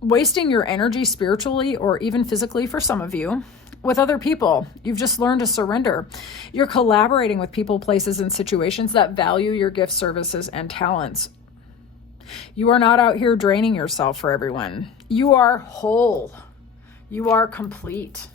wasting your energy spiritually or even physically, for some of you, with other people. You've just learned to surrender. You're collaborating with people, places, and situations that value your gifts, services, and talents. You are not out here draining yourself for everyone. You are whole. You are complete.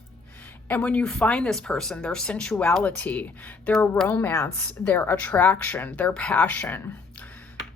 And when you find this person, their sensuality, their romance, their attraction, their passion,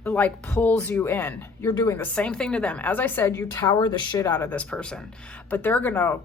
like pulls you in. You're doing the same thing to them. As I said, you tower the shit out of this person, but they're gonna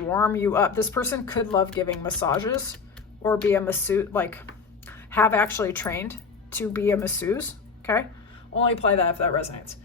warm you up. This person could love giving massages or be a masseuse, like have actually trained to be a masseuse. Okay, only apply that if that resonates.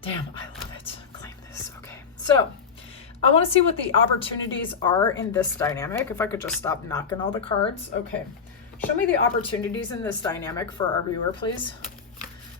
Damn, I love it. Claim this. Okay, so I want to see what the opportunities are in this dynamic. If I could just stop knocking all the cards. Okay, show me the opportunities in this dynamic for our viewer, please.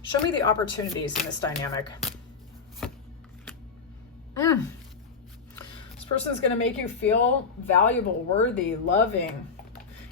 Show me the opportunities in this dynamic. This person is going to make you feel valuable, worthy, loving.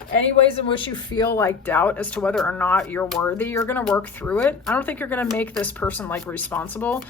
Any ways in which you feel like doubt as to whether or not you're worthy, you're going to work through it. I don't think you're going to make this person like responsible.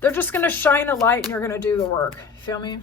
They're just going to shine a light and you're going to do the work. Feel me?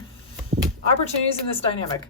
Opportunities in this dynamic.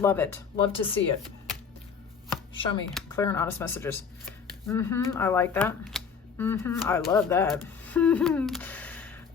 Love it. Love to see it. Show me clear and honest messages. I like that. I love that.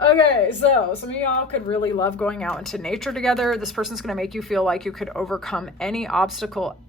Okay, so some of y'all could really love going out into nature together. This person's going to make you feel like you could overcome any obstacle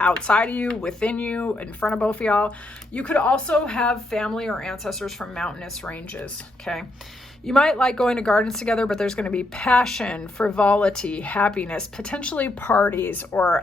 outside of you, within you, in front of both of y'all. You could also have family or ancestors from mountainous ranges, okay? You might like going to gardens together, but there's going to be passion, frivolity, happiness, potentially parties or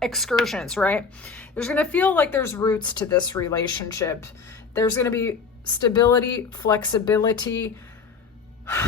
excursions, right? There's going to feel like there's roots to this relationship. There's going to be stability, flexibility,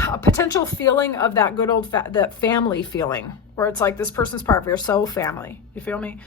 a potential feeling of that good old that family feeling, where it's like this person's part of your soul family. You feel me?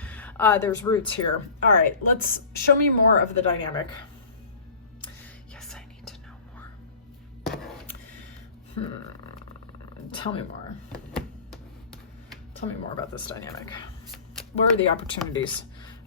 There's roots here. All right, let's show me more of the dynamic. Yes, I need to know more. Tell me more. Tell me more about this dynamic. Where are the opportunities?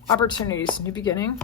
Opportunities, new beginning.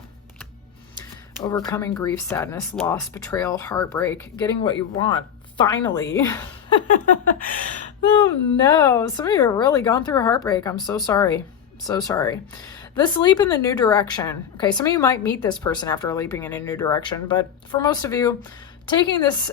Overcoming grief, sadness, loss, betrayal, heartbreak, getting what you want, finally. Oh no, some of you have really gone through a heartbreak. I'm so sorry. So sorry. This leap in the new direction. Okay, some of you might meet this person after leaping in a new direction, but for most of you, taking this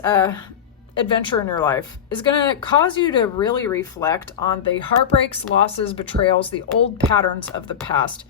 adventure in your life is going to cause you to really reflect on the heartbreaks, losses, betrayals, the old patterns of the past.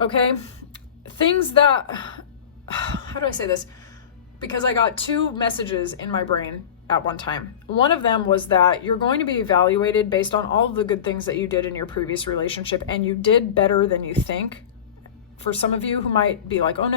Okay? Things that, how do I say this? Because I got two messages in my brain at one time. One of them was that you're going to be evaluated based on all of the good things that you did in your previous relationship, and you did better than you think. For some of you who might be like, oh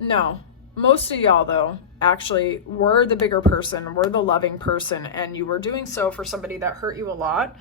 no. Most of y'all, though, actually were the bigger person, were the loving person, and you were doing so for somebody that hurt you a lot.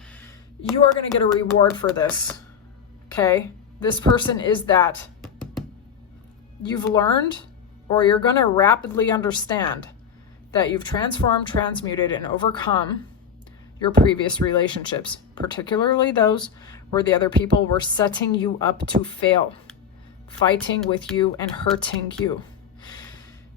You are going to get a reward for this, okay? This person is that. You've learned, or you're going to rapidly understand, that you've transformed, transmuted, and overcome your previous relationships, particularly those where the other people were setting you up to fail, fighting with you and hurting you.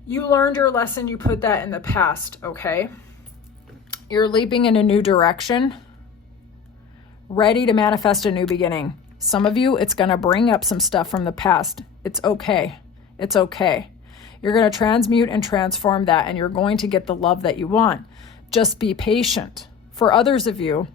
You learned your lesson, you put that in the past, okay? You're leaping in a new direction, ready to manifest a new beginning. Some of you, it's going to bring up some stuff from the past. It's okay. It's okay. You're going to transmute and transform that, and you're going to get the love that you want. Just be patient. For others of you,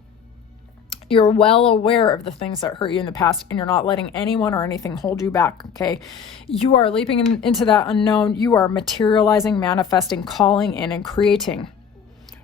you're well aware of the things that hurt you in the past, and you're not letting anyone or anything hold you back, okay? You are leaping into that unknown. You are materializing, manifesting, calling in, and creating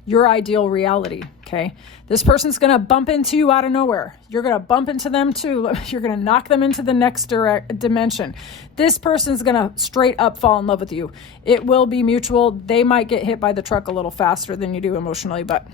your ideal reality, okay? This person's going to bump into you out of nowhere. You're going to bump into them too. You're going to knock them into the next dimension. This person's going to straight up fall in love with you. It will be mutual. They might get hit by the truck a little faster than you do emotionally, but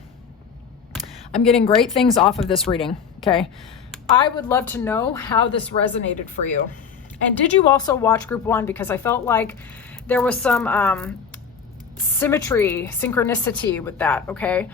I'm getting great things off of this reading, okay? I would love to know how this resonated for you. And did you also watch group 1? Because I felt like there was some synchronicity with that, okay?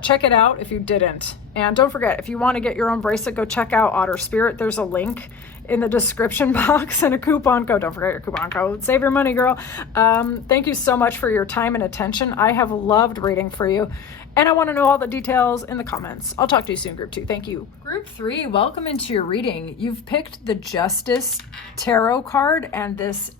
Check it out if you didn't. And don't forget, if you want to get your own bracelet, go check out Otter Spirit. There's a link in the description box and a coupon code. Don't forget your coupon code. Save your money, girl. Thank you so much for your time and attention. I have loved reading for you. And I want to know all the details in the comments. I'll talk to you soon, Group 2. Thank you. Group 3, welcome into your reading. You've picked the Justice Tarot card and this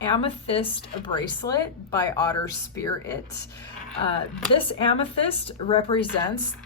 amethyst bracelet by Otter Spirit. This amethyst represents,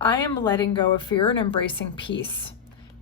I am letting go of fear and embracing peace.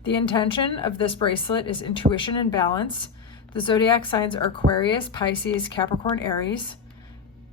The intention of this bracelet is intuition and balance. The zodiac signs are Aquarius, Pisces, Capricorn, Aries.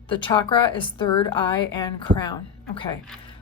The chakra is third eye and crown. Okay,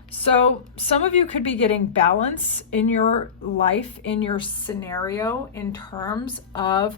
so some of you could be getting balance in your life, in your scenario, in terms of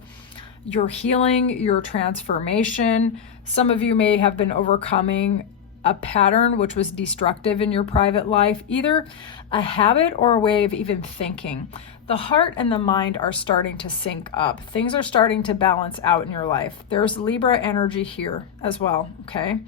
your healing, your transformation. Some of you may have been overcoming a pattern which was destructive in your private life, either a habit or a way of even thinking. The heart and the mind are starting to sync up. Things are starting to balance out in your life. There's Libra energy here as well, okay?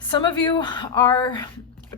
Some of you are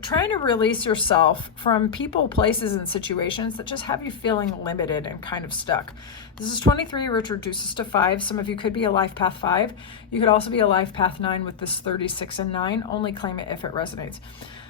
trying to release yourself from people, places, and situations that just have you feeling limited and kind of stuck. This is 23, which reduces to 5. Some of you could be a life path 5. You could also be a life path 9 with this 36 and 9. Only claim it if it resonates.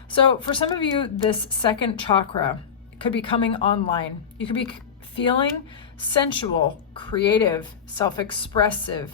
So for some of you, this second chakra could be coming online. You could be feeling sensual, creative, self-expressive,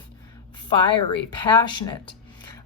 fiery, passionate,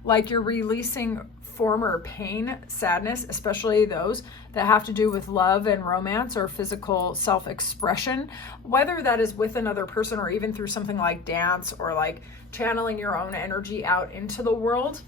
like you're releasing former pain, sadness, especially those that have to do with love and romance or physical self-expression, whether that is with another person or even through something like dance or like channeling your own energy out into the world.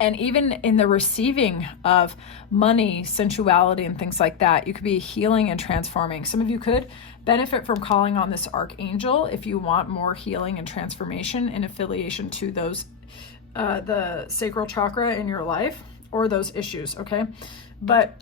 And even in the receiving of money, sensuality, and things like that, you could be healing and transforming. Some of you could benefit from calling on this archangel if you want more healing and transformation in affiliation to those the sacral chakra in your life or those issues, okay? But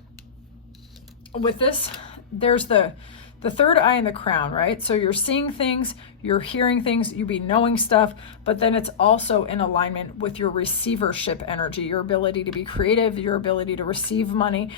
with this, there's the third eye and the crown, right? So you're seeing things, you're hearing things, you be knowing stuff, but then it's also in alignment with your receivership energy, your ability to be creative, your ability to receive money,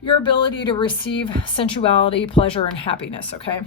your ability to receive sensuality, pleasure, and happiness, okay?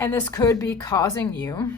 And this could be causing you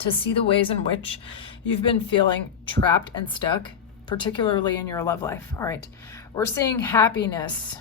to see the ways in which you've been feeling trapped and stuck, particularly in your love life. All right. We're seeing happiness,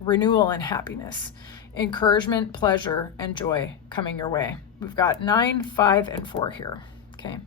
renewal and happiness, encouragement, pleasure, and joy coming your way. We've got 9, 5, and 4 here. Okay.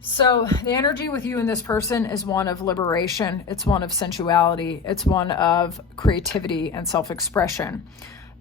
So the energy with you and this person is one of liberation. It's one of sensuality. It's one of creativity and self-expression.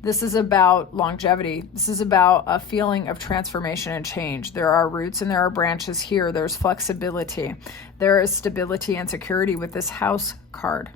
This is about longevity. This is about a feeling of transformation and change. There are roots and there are branches here. There's flexibility. There is stability and security with this house card.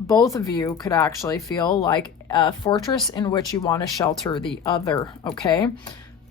Both of you could actually feel like a fortress in which you want to shelter the other, okay?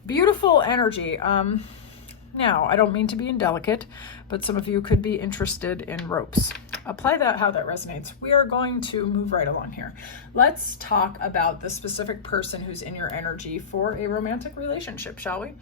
Beautiful energy. Now, I don't mean to be indelicate, but some of you could be interested in ropes. Apply that how that resonates. We are going to move right along here. Let's talk about the specific person who's in your energy for a romantic relationship, shall we?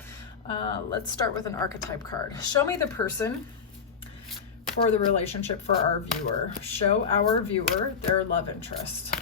Let's start with an archetype card. Show me the person for the relationship for our viewer. Show our viewer their love interest.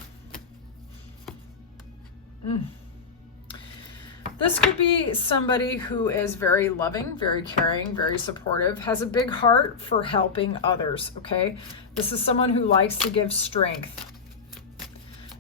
This could be somebody who is very loving, very caring, very supportive, has a big heart for helping others, okay? This is someone who likes to give strength.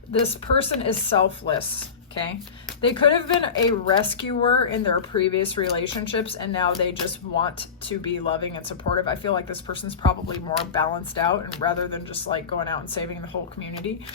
This person is selfless, okay? They could have been a rescuer in their previous relationships, and now they just want to be loving and supportive. I feel like this person's probably more balanced out, and rather than just like going out and saving the whole community.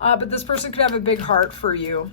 But this person could have a big heart for you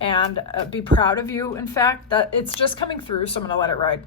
and be proud of you. In fact, that it's just coming through, so I'm going to let it ride.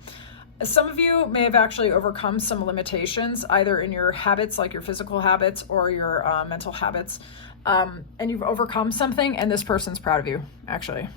Some of you may have actually overcome some limitations, either in your habits, like your physical habits, or your mental habits. And you've overcome something, and this person's proud of you, actually.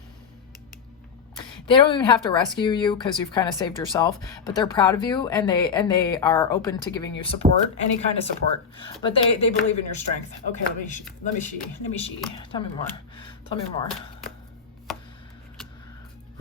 They don't even have to rescue you because you've kind of saved yourself, but they're proud of you, and they are open to giving you support, any kind of support. But they believe in your strength. Okay, let me see. Tell me more.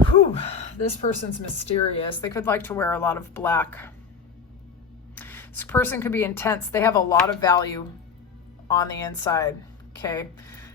Whew, this person's mysterious. They could like to wear a lot of black. This person could be intense. They have a lot of value on the inside. Okay,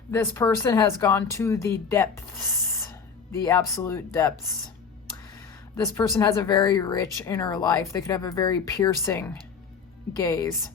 this person has gone to the depths, the absolute depths. This person has a very rich inner life. They could have a very piercing gaze.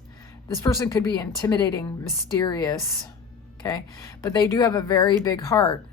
This person could be intimidating, mysterious, okay? But they do have a very big heart.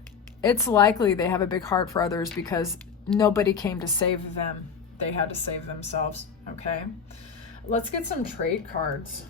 It's likely they have a big heart for others because nobody came to save them. They had to save themselves, okay? Let's get some trait cards.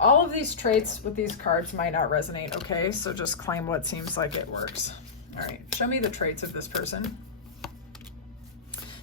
All of these traits with these cards might not resonate, okay? So just claim what seems like it works. All right, show me the traits of this person.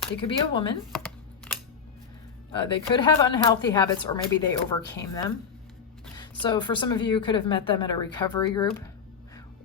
They could be a woman. They could have unhealthy habits, or maybe they overcame them. So for some of you, you could have met them at a recovery group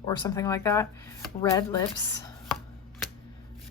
or something like that. Red lips,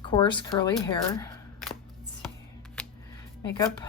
coarse curly hair. Let's see. Makeup.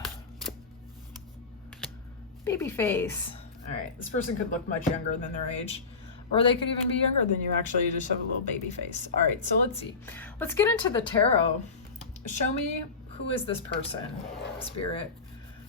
Baby face. All right, this person could look much younger than their age, or they could even be younger than you. Actually, you just have a little baby face. All right, so let's see. Let's get into the tarot. Show me, who is this person, Spirit?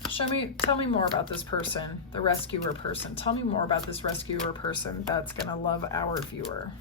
Tell me more about this person, the rescuer person. Tell me more about this rescuer person that's gonna love our viewer.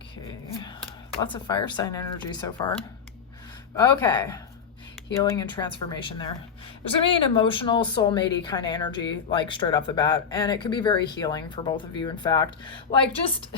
Okay, lots of fire sign energy so far. Okay, healing and transformation there. There's gonna be an emotional, soulmate-y kind of energy, like straight off the bat, and it could be very healing for both of you, in fact. Like, just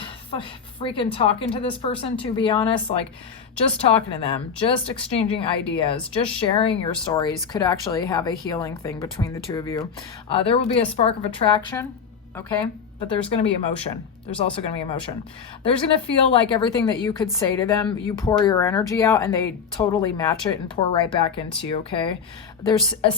freaking talking to this person, to be honest, like, just talking to them, just exchanging ideas, just sharing your stories could actually have a healing thing between the two of you. There will be a spark of attraction, okay? But there's going to be emotion. There's also going to be emotion. There's going to feel like everything that you could say to them, you pour your energy out and they totally match it and pour right back into you, okay? There's a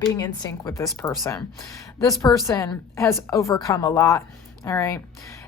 being in sync with this person. This person has overcome a lot, all right?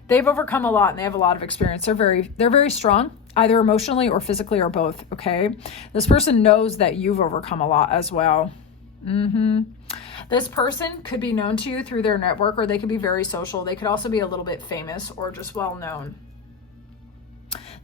They've overcome a lot and they have a lot of experience. They're very strong, either emotionally or physically or both, okay? This person knows that you've overcome a lot as well. This person could be known to you through their network, or they could be very social. They could also be a little bit famous or just well known.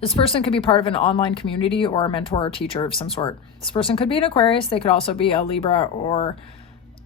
This person could be part of an online community or a mentor or teacher of some sort. This person could be an Aquarius. They could also be a Libra or,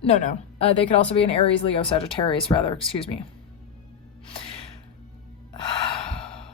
they could also be an Aries, Leo, Sagittarius, excuse me.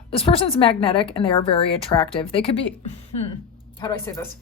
This person's magnetic and they are very attractive. They could be, how do I say this?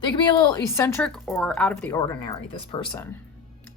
They could be a little eccentric or out of the ordinary, this person.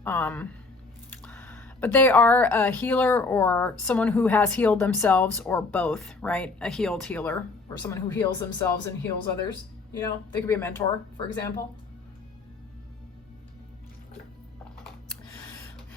But they are a healer or someone who has healed themselves, or both, right? A healed healer, or someone who heals themselves and heals others. You know, they could be a mentor, for example.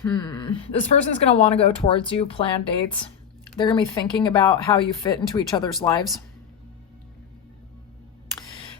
This person's going to want to go towards you, plan dates. They're going to be thinking about how you fit into each other's lives.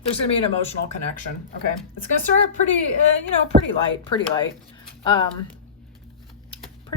There's going to be an emotional connection, okay? It's going to start pretty light. Pretty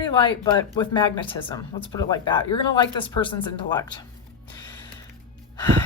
light, but with magnetism. Let's put it like that. You're going to like this person's intellect.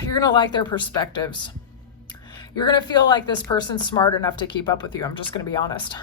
You're going to like their perspectives. You're going to feel like this person's smart enough to keep up with you. I'm just going to be honest.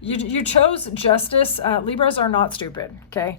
You chose justice. Libras are not stupid, okay?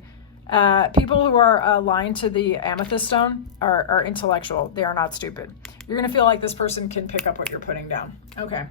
People who are aligned to the amethyst stone are intellectual. They are not stupid. You're going to feel like this person can pick up what you're putting down. Okay,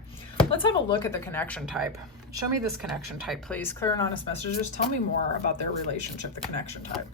let's have a look at the connection type. Show me this connection type, please. Clear and honest messages. Tell me more about their relationship, the connection type.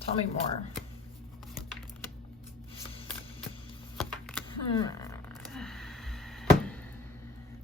Tell me more.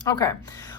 Okay,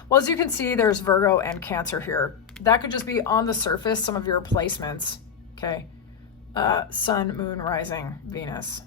well, as you can see, there's Virgo and Cancer here. That could just be on the surface, some of your placements, okay? Sun, Moon, Rising, Venus.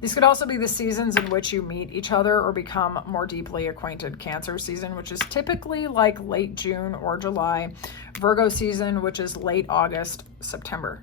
These could also be the seasons in which you meet each other or become more deeply acquainted. Cancer season, which is typically like late June or July. Virgo season, which is late August, September.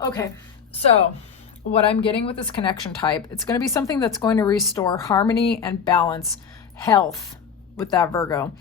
Okay, so what I'm getting with this connection type, it's going to be something that's going to restore harmony and balance, health with that Virgo.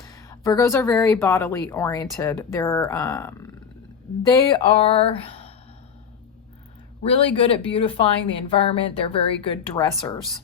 Virgos are very bodily oriented. They are really good at beautifying the environment. They're very good dressers.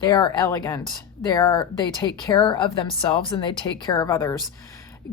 They are elegant. They take care of themselves and they take care of others.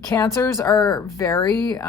Cancers are very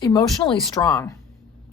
emotionally strong.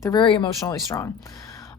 They're very emotionally strong,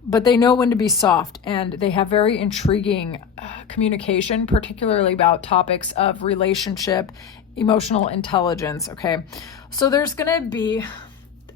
but they know when to be soft, and they have very intriguing communication, particularly about topics of relationship, emotional intelligence. Okay, so there's going to be,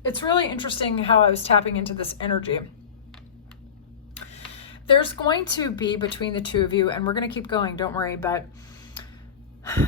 it's really interesting how I was tapping into this energy. There's going to be between the two of you, and we're going to keep going, don't worry, but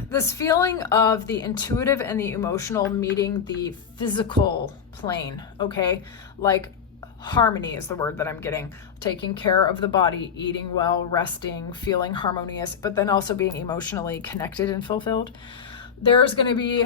this feeling of the intuitive and the emotional meeting the physical plane, okay? Like harmony is the word that I'm getting. Taking care of the body, eating well, resting, feeling harmonious, but then also being emotionally connected and fulfilled. There's going to be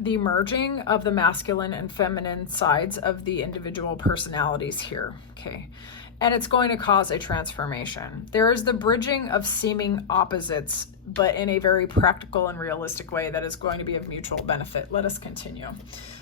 the merging of the masculine and feminine sides of the individual personalities here, okay? And it's going to cause a transformation. There is the bridging of seeming opposites, but in a very practical and realistic way that is going to be of mutual benefit. Let us continue.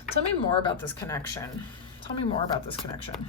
Tell me more about this connection. Tell me more about this connection.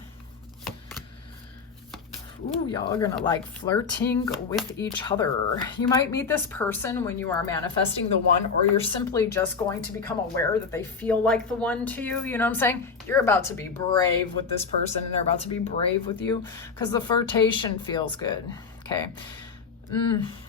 Ooh, y'all are gonna like flirting with each other. You might meet this person when you are manifesting the one, or you're simply just going to become aware that they feel like the one to you. You know what I'm saying? You're about to be brave with this person, and they're about to be brave with you because the flirtation feels good. Okay.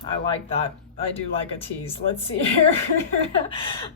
I like that. I do like a tease. Let's see here.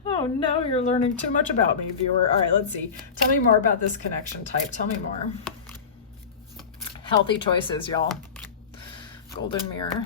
Oh no, you're learning too much about me, viewer. All right, let's see. Tell me more about this connection type. Tell me more. Healthy choices, y'all. Golden mirror.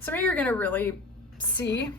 Some of you are going to really see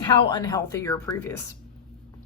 how unhealthy your previous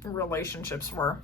relationships were,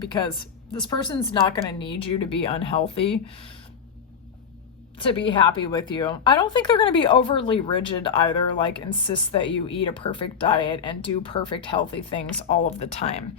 because this person's not going to need you to be unhealthy to be happy with you. I don't think they're going to be overly rigid either, like insist that you eat a perfect diet and do perfect healthy things all of the time.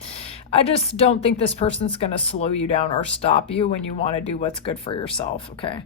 I just don't think this person's going to slow you down or stop you when you want to do what's good for yourself, okay?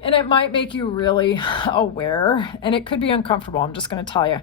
And it might make you really aware, and it could be uncomfortable, I'm just going to tell you,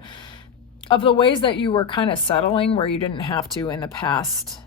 of the ways that you were kind of settling where you didn't have to in the past.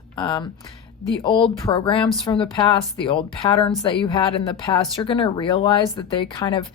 The old programs from the past, the old patterns that you had in the past, you're going to realize that they kind of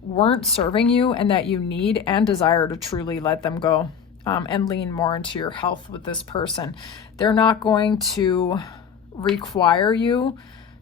weren't serving you and that you need and desire to truly let them go and lean more into your health with this person. They're not going to require you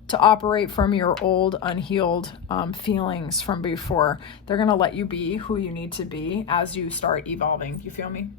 to operate from your old unhealed feelings from before. They're going to let you be who you need to be as you start evolving. You feel me?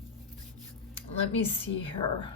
Let me see here.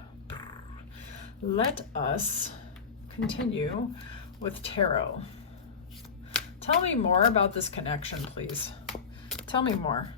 Let us continue with tarot. Tell me more about this connection, please. Tell me more.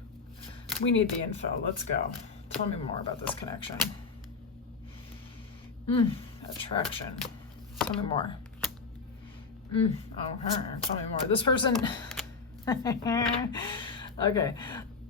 We need the info. Let's go. Tell me more about this connection. Attraction. Tell me more. Tell me more. This person. Okay.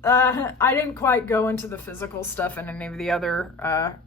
I didn't quite go into the physical stuff in any of the other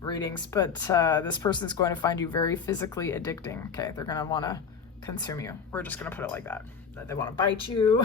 readings, but this person is going to find you very physically addicting. Okay, they're going to want to consume you. We're just going to put it like that. They want to bite you.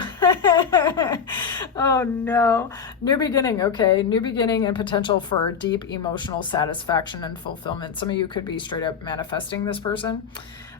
Oh no. New beginning. Okay, new beginning and potential for deep emotional satisfaction and fulfillment. Some of you could be straight up manifesting this person.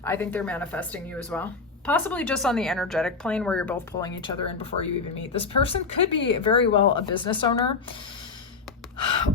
I think they're manifesting you as well. Possibly just on the energetic plane where you're both pulling each other in before you even meet. This person could be very well a business owner,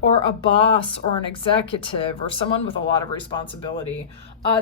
or a boss, or an executive, or someone with a lot of responsibility.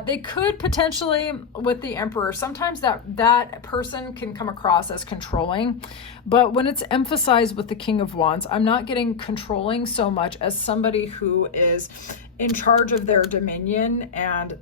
They could potentially, with the Emperor, sometimes that person can come across as controlling, but when it's emphasized with the King of Wands, I'm not getting controlling so much as somebody who is in charge of their dominion and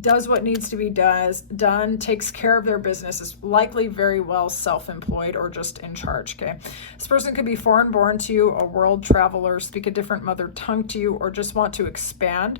does what needs to be done, takes care of their business, is likely very well self-employed or just in charge, okay? This person could be foreign born to you, a world traveler, speak a different mother tongue to you, or just want to expand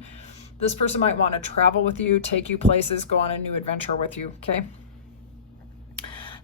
This person might want to travel with you, take you places, go on a new adventure with you, okay?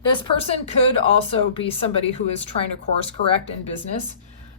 This person could also be somebody who is trying to course correct in business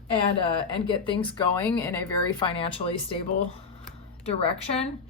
and get things going in a very financially stable direction.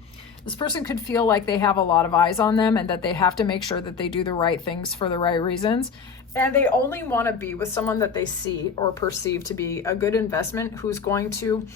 This person could feel like they have a lot of eyes on them and that they have to make sure that they do the right things for the right reasons. And they only want to be with someone that they see or perceive to be a good investment who's going to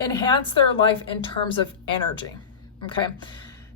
enhance their life in terms of energy, okay?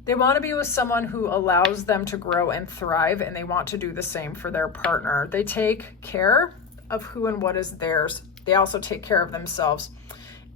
They want to be with someone who allows them to grow and thrive, and they want to do the same for their partner. They take care of who and what is theirs. They also take care of themselves,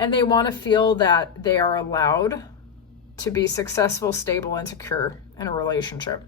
and they want to feel that they are allowed to be successful, stable, and secure in a relationship.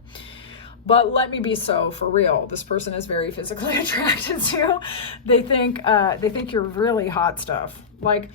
But let me be so for real. This person is very physically attracted to you. They think you're really hot stuff. But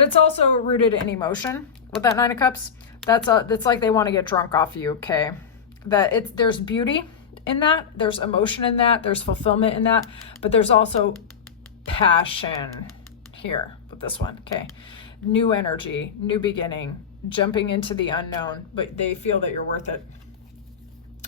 it's also rooted in emotion with that 9 of Cups. That's like they want to get drunk off you, okay? There's beauty in that, there's emotion in that, there's fulfillment in that, but there's also passion here with this one, okay? New energy, new beginning, jumping into the unknown, but they feel that you're worth it.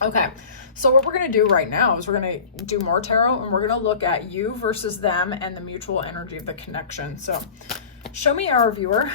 Okay, so what we're going to do right now is we're going to do more tarot, and we're going to look at you versus them and the mutual energy of the connection. So show me our viewer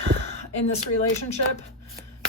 in this relationship.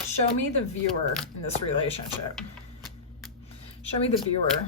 Show me the viewer in this relationship. Show me the viewer.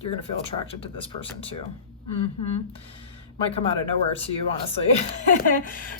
You're going to feel attracted to this person too. Might come out of nowhere to you, honestly.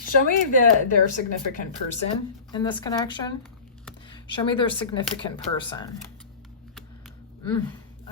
Show me their significant person in this connection. Show me their significant person.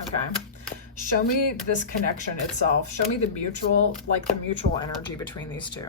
Okay. Show me this connection itself. Show me the mutual energy between these two.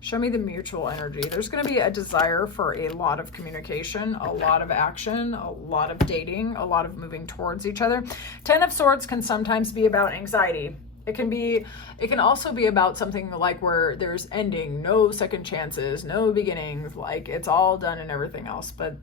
Show me the mutual energy. There's going to be a desire for a lot of communication, a lot of action, a lot of dating, a lot of moving towards each other. 10 of Swords can sometimes be about anxiety. It can also be about something like where there's ending, no second chances, no beginnings, like it's all done and everything else. But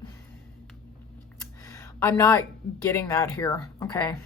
I'm not getting that here, okay?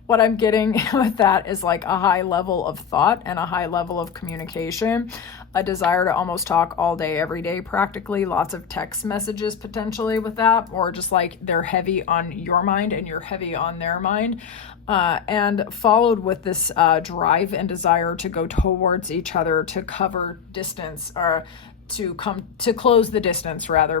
What I'm getting with that is like a high level of thought and a high level of communication, a desire to almost talk all day, every day, practically, lots of text messages potentially with that, or just like they're heavy on your mind and you're heavy on their mind, and followed with this drive and desire to go towards each other, to cover distance, or to close the distance rather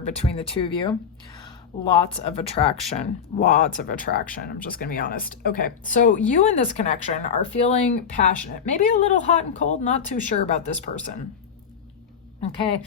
between the two of you. Lots of attraction. I'm just going to be honest. Okay, so you in this connection are feeling passionate, maybe a little hot and cold, not too sure about this person. Okay,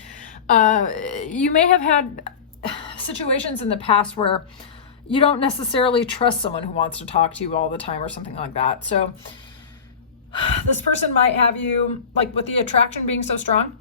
you may have had situations in the past where you don't necessarily trust someone who wants to talk to you all the time or something like that. So this person might have you, like with the attraction being so strong,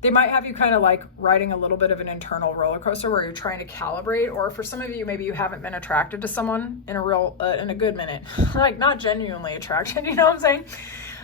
they might have you kind of like riding a little bit of an internal roller coaster where you're trying to calibrate, or for some of you, maybe you haven't been attracted to someone in a good minute, like not genuinely attracted, you know what I'm saying?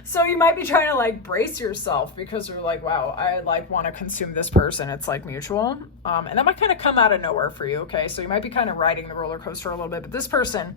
So you might be trying to like brace yourself because you're like, wow, I like want to consume this person. It's like mutual. And that might kind of come out of nowhere for you. Okay. So you might be kind of riding the roller coaster a little bit, but this person,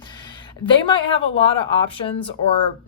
they might have a lot of options, or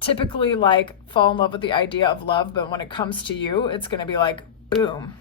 typically like fall in love with the idea of love, but when it comes to you, it's going to be like, boom,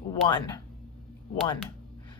one,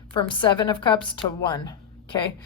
from 7 of Cups to 1. Okay.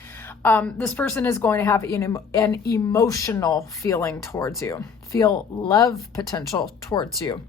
This person is going to have an emotional feeling towards you, feel love potential towards you.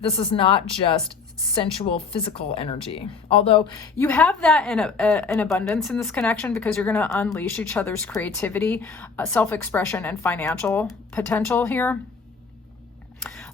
This is not just sensual physical energy, although you have that in abundance in this connection, because you're going to unleash each other's creativity, self-expression, and financial potential here.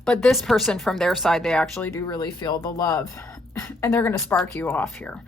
But this person, from their side, they actually do really feel the love, and they're going to spark you off here.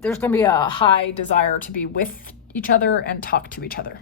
There's going to be a high desire to be with each other and talk to each other.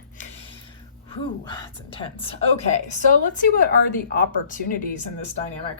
Whew, that's intense. Okay, so let's see what are the opportunities in this dynamic.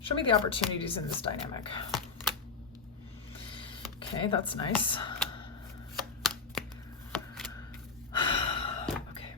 Show me the opportunities in this dynamic. Okay, that's nice. Okay.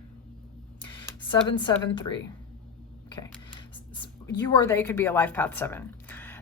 773. Okay. You or they could be a life path 7.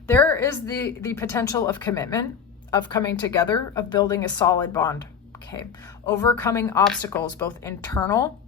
There is the potential of commitment, of coming together, of building a solid bond. Okay. Overcoming obstacles, both internal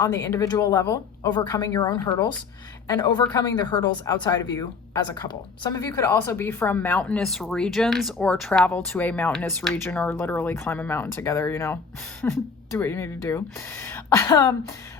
on the individual level, overcoming your own hurdles, and overcoming the hurdles outside of you as a couple. Some of you could also be from mountainous regions or travel to a mountainous region or literally climb a mountain together, you know, do what you need to do.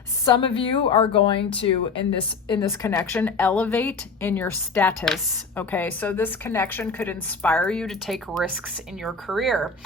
Some of you are going to, in this connection, elevate in your status. Okay, so this connection could inspire you to take risks in your career.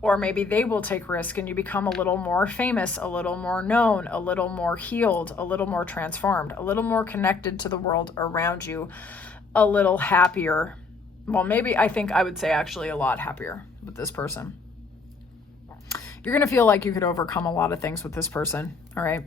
Or maybe they will take risk and you become a little more famous, a little more known, a little more healed, a little more transformed, a little more connected to the world around you, a little happier. Well, maybe I think I would say actually a lot happier with this person. You're going to feel like you could overcome a lot of things with this person, all right?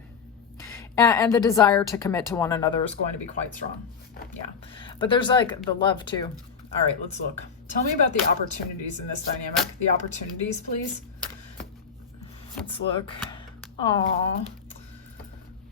And the desire to commit to one another is going to be quite strong. Yeah. But there's like the love too. All right, let's look. Tell me about the opportunities in this dynamic. The opportunities, please. Let's look. Oh,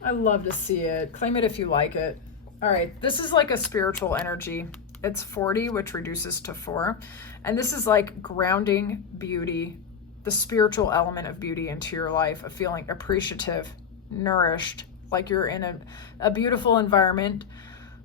I love to see it. Claim it if you like it. All right, this is like a spiritual energy. It's 40, which reduces to 4. And this is like grounding beauty, the spiritual element of beauty into your life, of feeling appreciative, nourished, like you're in a beautiful environment,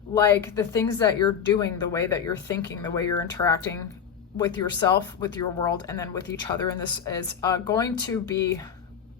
like the things that you're doing, the way that you're thinking, the way you're interacting with yourself, with your world, and then with each other. And this is going to be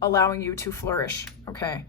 allowing you to flourish, okay?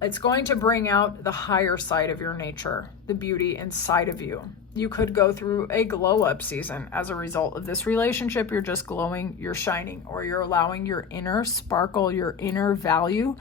It's going to bring out the higher side of your nature, the beauty inside of you. You could go through a glow up season as a result of this relationship. You're just glowing, you're shining, or you're allowing your inner sparkle, your inner value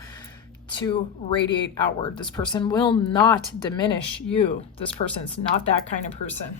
to radiate outward. This person will not diminish you. This person's not that kind of person.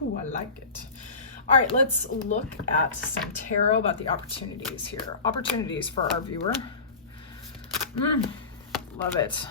Ooh, I like it. All right, let's look at some tarot about the opportunities here. Opportunities for our viewer. Love it.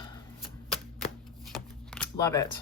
Love it.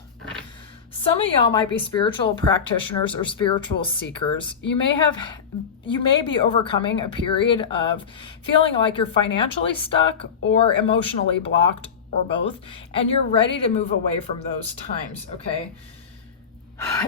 Some of y'all might be spiritual practitioners or spiritual seekers. You may be overcoming a period of feeling like you're financially stuck or emotionally blocked, or both, and you're ready to move away from those times, okay?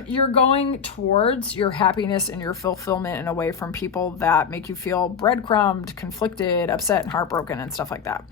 You're going towards your happiness and your fulfillment and away from people that make you feel breadcrumbed, conflicted, upset, and heartbroken and stuff like that.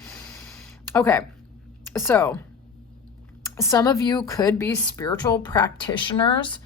Okay, so some of you could be spiritual practitioners,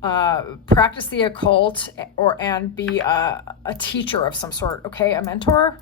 practice the occult, and be a teacher of some sort, okay? A mentor.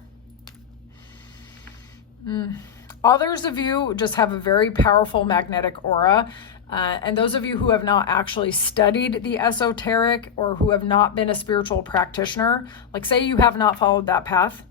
Others of you just have a very powerful magnetic aura. And those of you who have not actually studied the esoteric or who have not been a spiritual practitioner, like say you have not followed that path,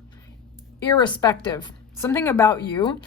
irrespective, something about you,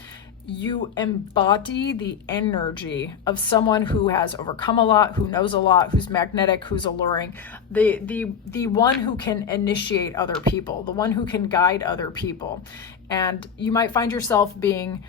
you embody the energy of someone who has overcome a lot, who knows a lot, who's magnetic, who's alluring, the one who can initiate other people, the one who can guide other people. And you might find yourself being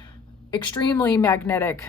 extremely magnetic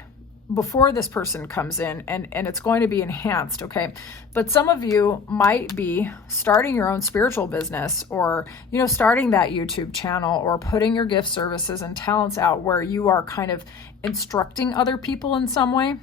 before this person comes in, and it's going to be enhanced, okay? But some of you might be starting your own spiritual business, or, you know, starting that YouTube channel, or putting your gifts, services, and talents out where you are kind of instructing other people in some way.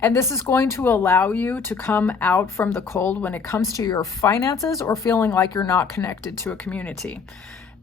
And this is going to allow you to come out from the cold when it comes to your finances or feeling like you're not connected to a community.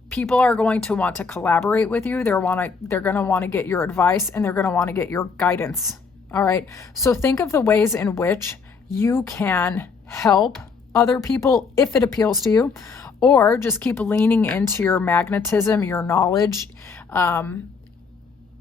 People are going to want to collaborate with you. They're going to want to get your advice, and they're going to want to get your guidance. All right. So think of the ways in which you can help other people if it appeals to you, or just keep leaning into your magnetism, your knowledge,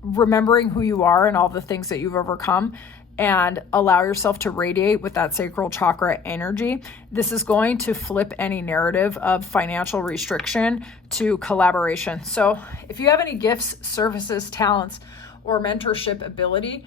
remembering who you are and all the things that you've overcome, and allow yourself to radiate with that sacral chakra energy. This is going to flip any narrative of financial restriction to collaboration. So if you have any gifts, services, talents, or mentorship ability,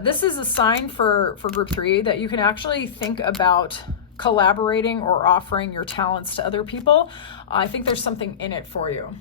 this is a sign for group 3 that you can actually think about collaborating or offering your talents to other people. I think there's something in it for you.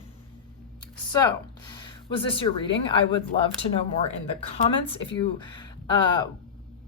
So was this your reading? I would love to know more in the comments. If you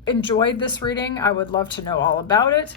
enjoyed this reading, I would love to know all about it.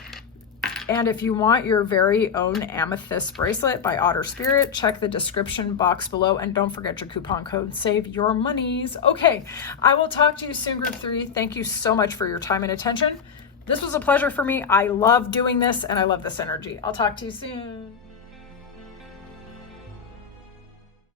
And if you want your very own amethyst bracelet by Otter Spirit, check the description box below, and don't forget your coupon code, save your monies. Okay, I will talk to you soon, group 3. Thank you so much for your time and attention. This was a pleasure for me. I love doing this, and I love this energy. I'll talk to you soon.